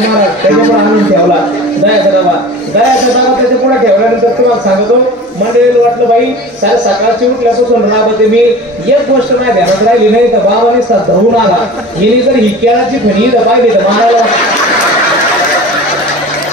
महाराज त्याच्यापुढे आणून ठेवला. दह्याचा डाबा त्याच्या पुढे ठेवल्यानंतर तुम्हाला सांगतो मंडळीला वाटलं बाई सारे सकाळची उठल्यापासून राबते मी, एक गोष्ट नाही ध्यानात राहिली नाही तर बाबाने धरून आला. हिने जर ही केळाची फणी तर पाहिली तर मारायला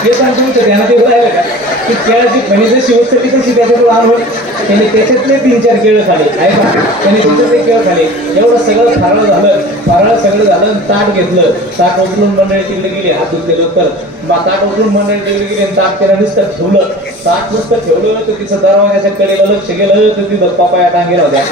हे पण तुमच्या ध्यानात येऊ राहिलं का की केळाची फणी जशी उचलली तशी त्याच्यापुढे आणून त्याने त्याच्यातले 3-4 केळं खाली. ऐका, त्याने त्याच्यातले केळं खाली. एवढं सगळं फराळ झालं. फराळ सगळं झालं. ताट घेतलं. ताट उचलून मंडळी तिकडे गेली. हात धुतले तर ताट उचलून मंडळी तिकडे गेली आणि ताट त्याला नुसतं ठेवलं. ताट नुसतं ठेवलं तर तिचं दरवाजाच्या कडेला लक्ष गेलं तर तिथं पपाया टांगेला होत्या.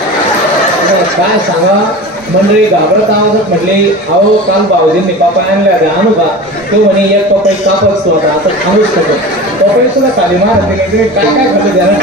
काय सांगा मंडळी घाबरत आवाजात म्हटली अहो काल भाऊजींनी पपाया आणल्या होत्या, आणू का? तो म्हणे एक पपई कापच तो आता आणूच नको. पपई सुद्धा खाली मारते तुम्ही काय काय खाल्लं ध्यानात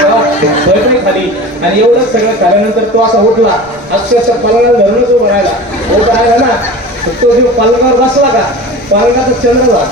पपई खाली. आणि एवढंच सगळं खाल्यानंतर तो असा उठला. अक्षरशः पलंगावर धरूनच उभं राहिला ना. तो जो पलंगावर बसला का पलंगाचा चंद्र झाला.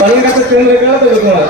पलंगाचा चंद्र कळत होतं तुम्हाला.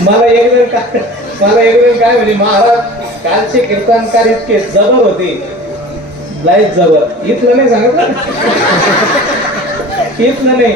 मला एक जण काय म्हणे महाराज कालचे कीर्तनकार इतके जबर होते, लाईट जबर. इथलं नाही सांगत, इथलं नाही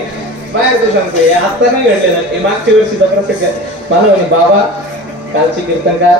बाहेर तो सांगतोय. आता नाही घडलेलं हे मागच्या वर्षीचा प्रसंग. मला म्हणे बाबा कालचे कीर्तनकार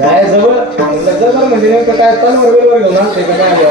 लय जबर. जबर म्हणजे नेमकं काय तलवार बिलवार घेऊन आणते का काय?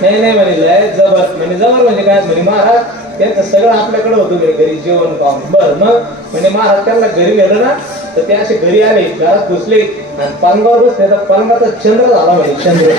नाही म्हणे लय जबर. म्हणजे जबर म्हणजे काय? म्हणे महाराज त्यांचं सगळं आपल्याकडे होतं घरी जेवण पाहून. बरं मग म्हणजे महाराज त्यांना घरी नेलं ना तर ते असे घरी आले, घरात घुसले आणि पलंगावर बसले तर पलंगाचा चंद्र झाला म्हणे. चंद्र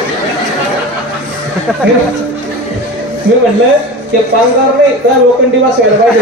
मी म्हटलं ते पलंगावर नाही तर लोखंडी बसवायला पाहिजे.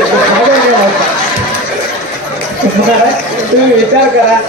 तुम्ही विचार करा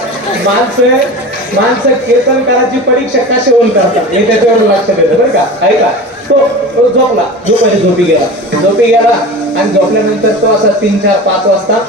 माणसं कीर्तनकाराची परीक्षा कशी होऊन करतात हे त्याच्यावर लक्ष देतं बरं का. ऐका, तो झोपला. झोपी गेला आणि झोपल्यानंतर तो असा 3-4-5 वाजता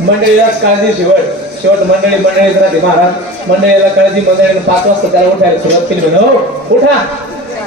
मंडळीलाच काळजी शेवट मंडळीच राहते महाराज. मंडळीला काळजी. मंडळीने 5 वाजता त्याला उठायला सुरुवात केली. म्हणे हो उठा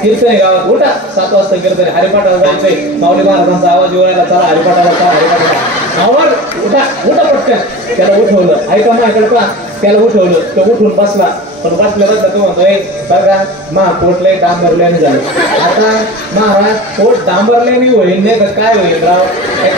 कीर्तन आहे गावात, उठा. 7 वाजता कीर्तन हरिपाठाला जायचंय. माऊली महाराजांचा आवाज येवायला चला हरिपाठाला चला हरिपाठाला आवाज उठा पटकन. त्याला उठवलं. ऐका माझ्याकडे पहा, त्याला उठवलं. तो उठून बसला. पण बसल्यावर तो म्हणतोय बघा मा पोटलंय डांबरल्याने झालं. आता महाराज पोट डांबरल्याने होईल नाही तर काय होईल राव?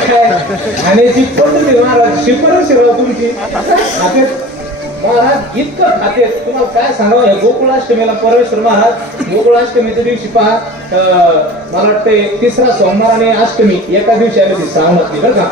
काय खाण्याची पद्धती महाराज शिकवणच राव तुमची. महाराज इतकं खाते तुम्हाला काय सांगावं. गोकुळाष्टमीला परमेश्वर महाराज गोकुळाष्टमीच्या दिवशी पहा मला वाटते 3रा सोमवार आणि अष्टमी एका दिवशी आली होती श्रावणातली बरं का.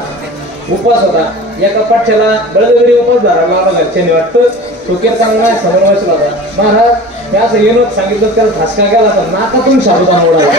उपवास होता. एका पाठ्याला बळजबरी उपवास धरायला लावला घरच्याने वाटतं. तो कीर्तनाला समोर बसला होता. महाराज मी असं येणं सांगितलं त्याला धसका गेला तर नाकातून साबुदाणा उडाला.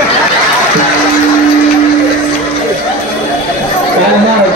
काय महाराज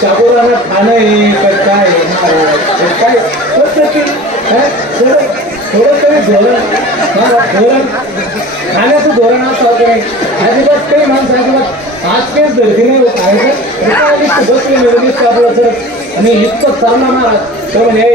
साबुदाणा खाणं काय काय थोडं तरी धोरण खाण्याचं धोरण असं होतं. अजिबात काही माणसं अजिबात आज काहीच धरती नाही खायचं बसले आपलं सर. आणि इतकं चालणार महाराज. तो म्हणे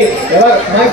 माय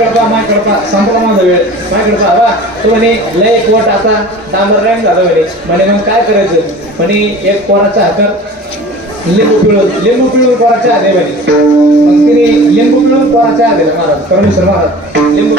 कडपा संपला माझा वेळ माय कडपा बा. तो म्हणे लय पोट आता डांबर रँग झालं म्हणे मग काय करायचं म्हणे एक पोराच्या हातात लिंबू पिळून पोराच्या हात म्हणे. मग तिने लिंबू पिळून पोराच्या हात दिला महाराज. परमेश्वर महाराज लिंबू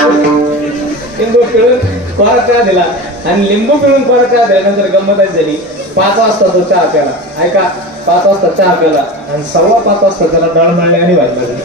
पिळून पोराच्या हात दिला आणि लिंबू पिळून पोराच्या हात दिल्यानंतर गंमत झाली. 5 वाजता तो चहा प्याला. ऐका 5 वाजता चहा प्याला आणि 5:15 वाजता त्याला दळमळले आणि व्हायला लागलं.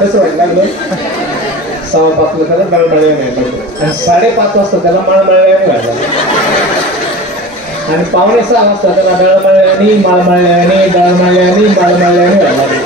कसं व्हायला लागलं? 5:15 त्याला दळमळले नाही आणि 5:30 वाजता त्याला मळमळले आणि व्हायला लागलं. आणि 5:45 वाजता त्याला दळमळले आणि मळमळले आणि दळमळले आणि मळमळले आणि व्हायला लागलं.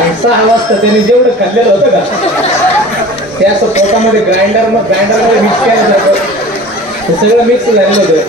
आणि 6 वाजता त्यांनी जेवढं खाल्लेलं होतं का ते असं पोटामध्ये ग्राइंडरमध्ये मिक्स केलं जातं. ते सगळं मिक्स झालेलं होतं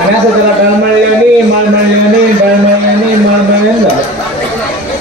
आणि असं त्याला डळमळल्याने मळमळल्याने झालं.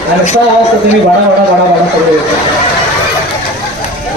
आणि 6 वाजता त्यांनी भाडा सगळं येतं.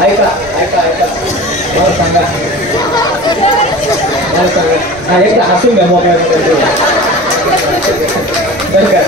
ऐका मला सांगा हा एकदा हसून घ्या मोकळ्या बरं का.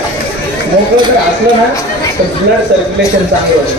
मोकळं जर असलं ना तर ब्लड सर्क्युलेशन चांगलं होतं.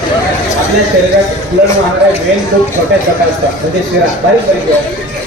आपल्या शरीरात ब्लड वाहणाऱ्या वेन खूप छोट्या असतात म्हणजे शिरा बारीक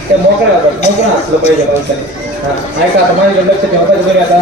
त्या मोकळ्या होतात. मोकळं असलं पाहिजे माणसाने. हां ऐका आता माझ्या लक्ष ठेवा तुम्ही आता.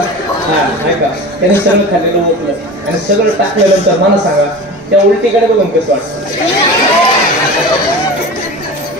हां ऐका त्याने सगळं खाल्लेलं मोकळं आणि सगळं टाकल्यानंतर मला सांगा त्या उलटीकडे बघून कसं वाटतं.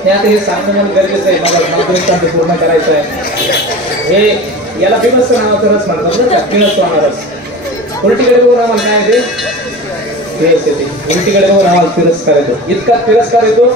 आता हे सांगणं मला गरजेचं आहे. मला पूर्ण करायचं आहे. हे याला बिमस्त नावाचं रस म्हणतात ना का बिमस्त रस. उलटीकडे बघून आम्हाला काय येते फिरस येते. उलटीकडे बघून आम्हाला तिरस्कार येतो. इतका तिरस्कार येतो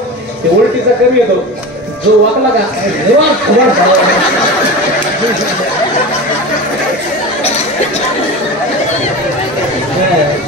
ते उलटीचा कमी येतो. जो वाकला का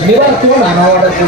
निवार कोण आणा वाटत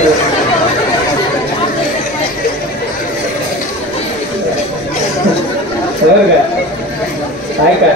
काय काय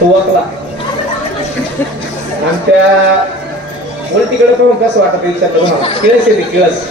तो वाकला आणि त्या उलटीकडे पाहून कसं वाटत विचारलं तुम्हाला. किळस येते किळस.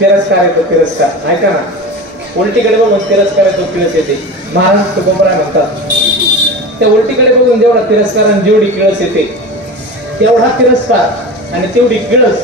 तिरस्कार येतो तिरस्कार. ऐका ना उलटीकडे बघून तिरस्कार येतो किळस येते. महाराज तुकोबराय म्हणतात त्या उलटीकडे बघून जेवढा तिरस्कार आणि जेवढी किळस येते तेवढा तिरस्कार आणि तेवढी किळस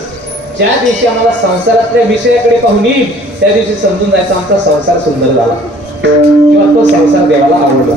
ज्या दिवशी आम्हाला संसारातल्या विषयाकडे पाहून येईल त्या दिवशी समजून जायचा आमचा संसार सुंदर झाला किंवा तो संसार देवाला आवडला.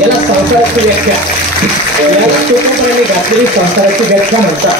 याला संसाराची व्याख्या याला तुकोबराने घातलेली संसाराची व्याख्या म्हणतात.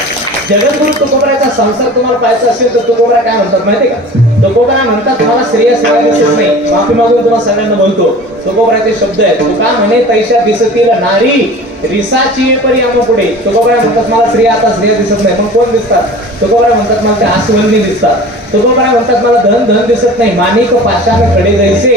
जगद्गुरु तुकोबराचा संसार तुम्हाला पाहायचा असेल तर तुकोबरा काय म्हणतात माहिती का. तुकोबरा म्हणतात मला श्रेय सेवा दिसत नाही. माफी मागून तुम्हाला सगळ्यांना बोलतो. तुकोबराचे शब्द आहेत. तुका म्हणे तैशा दिसतील नारी रिसाची परी आम पुढे. तुकोबरा म्हणतात मला स्त्रिया आता स्त्रिया दिसत नाही. मग कोण दिसतात. तुकोबरा म्हणतात मला त्या आसवंदी दिसतात. तुकोबरा म्हणतात मला धन दिसत नाही. माणिक पाषाण खडे जैसे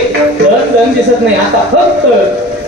धन दिसत नाही. आता फक्त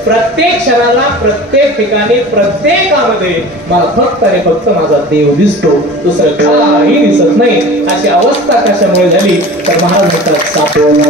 प्रत्येक क्षणाला प्रत्येक ठिकाणी प्रत्येकामध्ये मला फक्त आणि फक्त माझा देव दिसतो. दुसरं काही दिसत नाही. अशी अवस्था कशामुळे झाली तर महाराज म्हणतात सापडला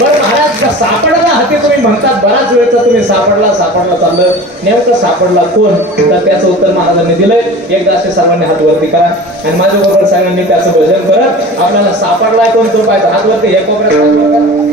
बरं महाराज सापडला हाती तुम्ही म्हणतात बराच वेळचा तुम्ही सापडला चाललं. नेमकं सापडला कोण तर त्याचं उत्तर महाराजांनी दिलंय. एकदा असे सर्वांनी हात वरती करा आणि माझ्या बरोबर सगळ्यांनी त्याचं भजन करत आपल्याला सापडलाय कोण तो पाहिजे. हात वरती हे कोपऱ्यात हात वर करा.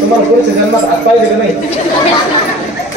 तुम्हाला पुढच्या जन्मात हात पाहिजे का नाही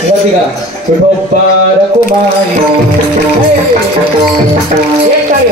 वरती का विठोबा रखुमाई एक काय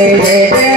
Hey,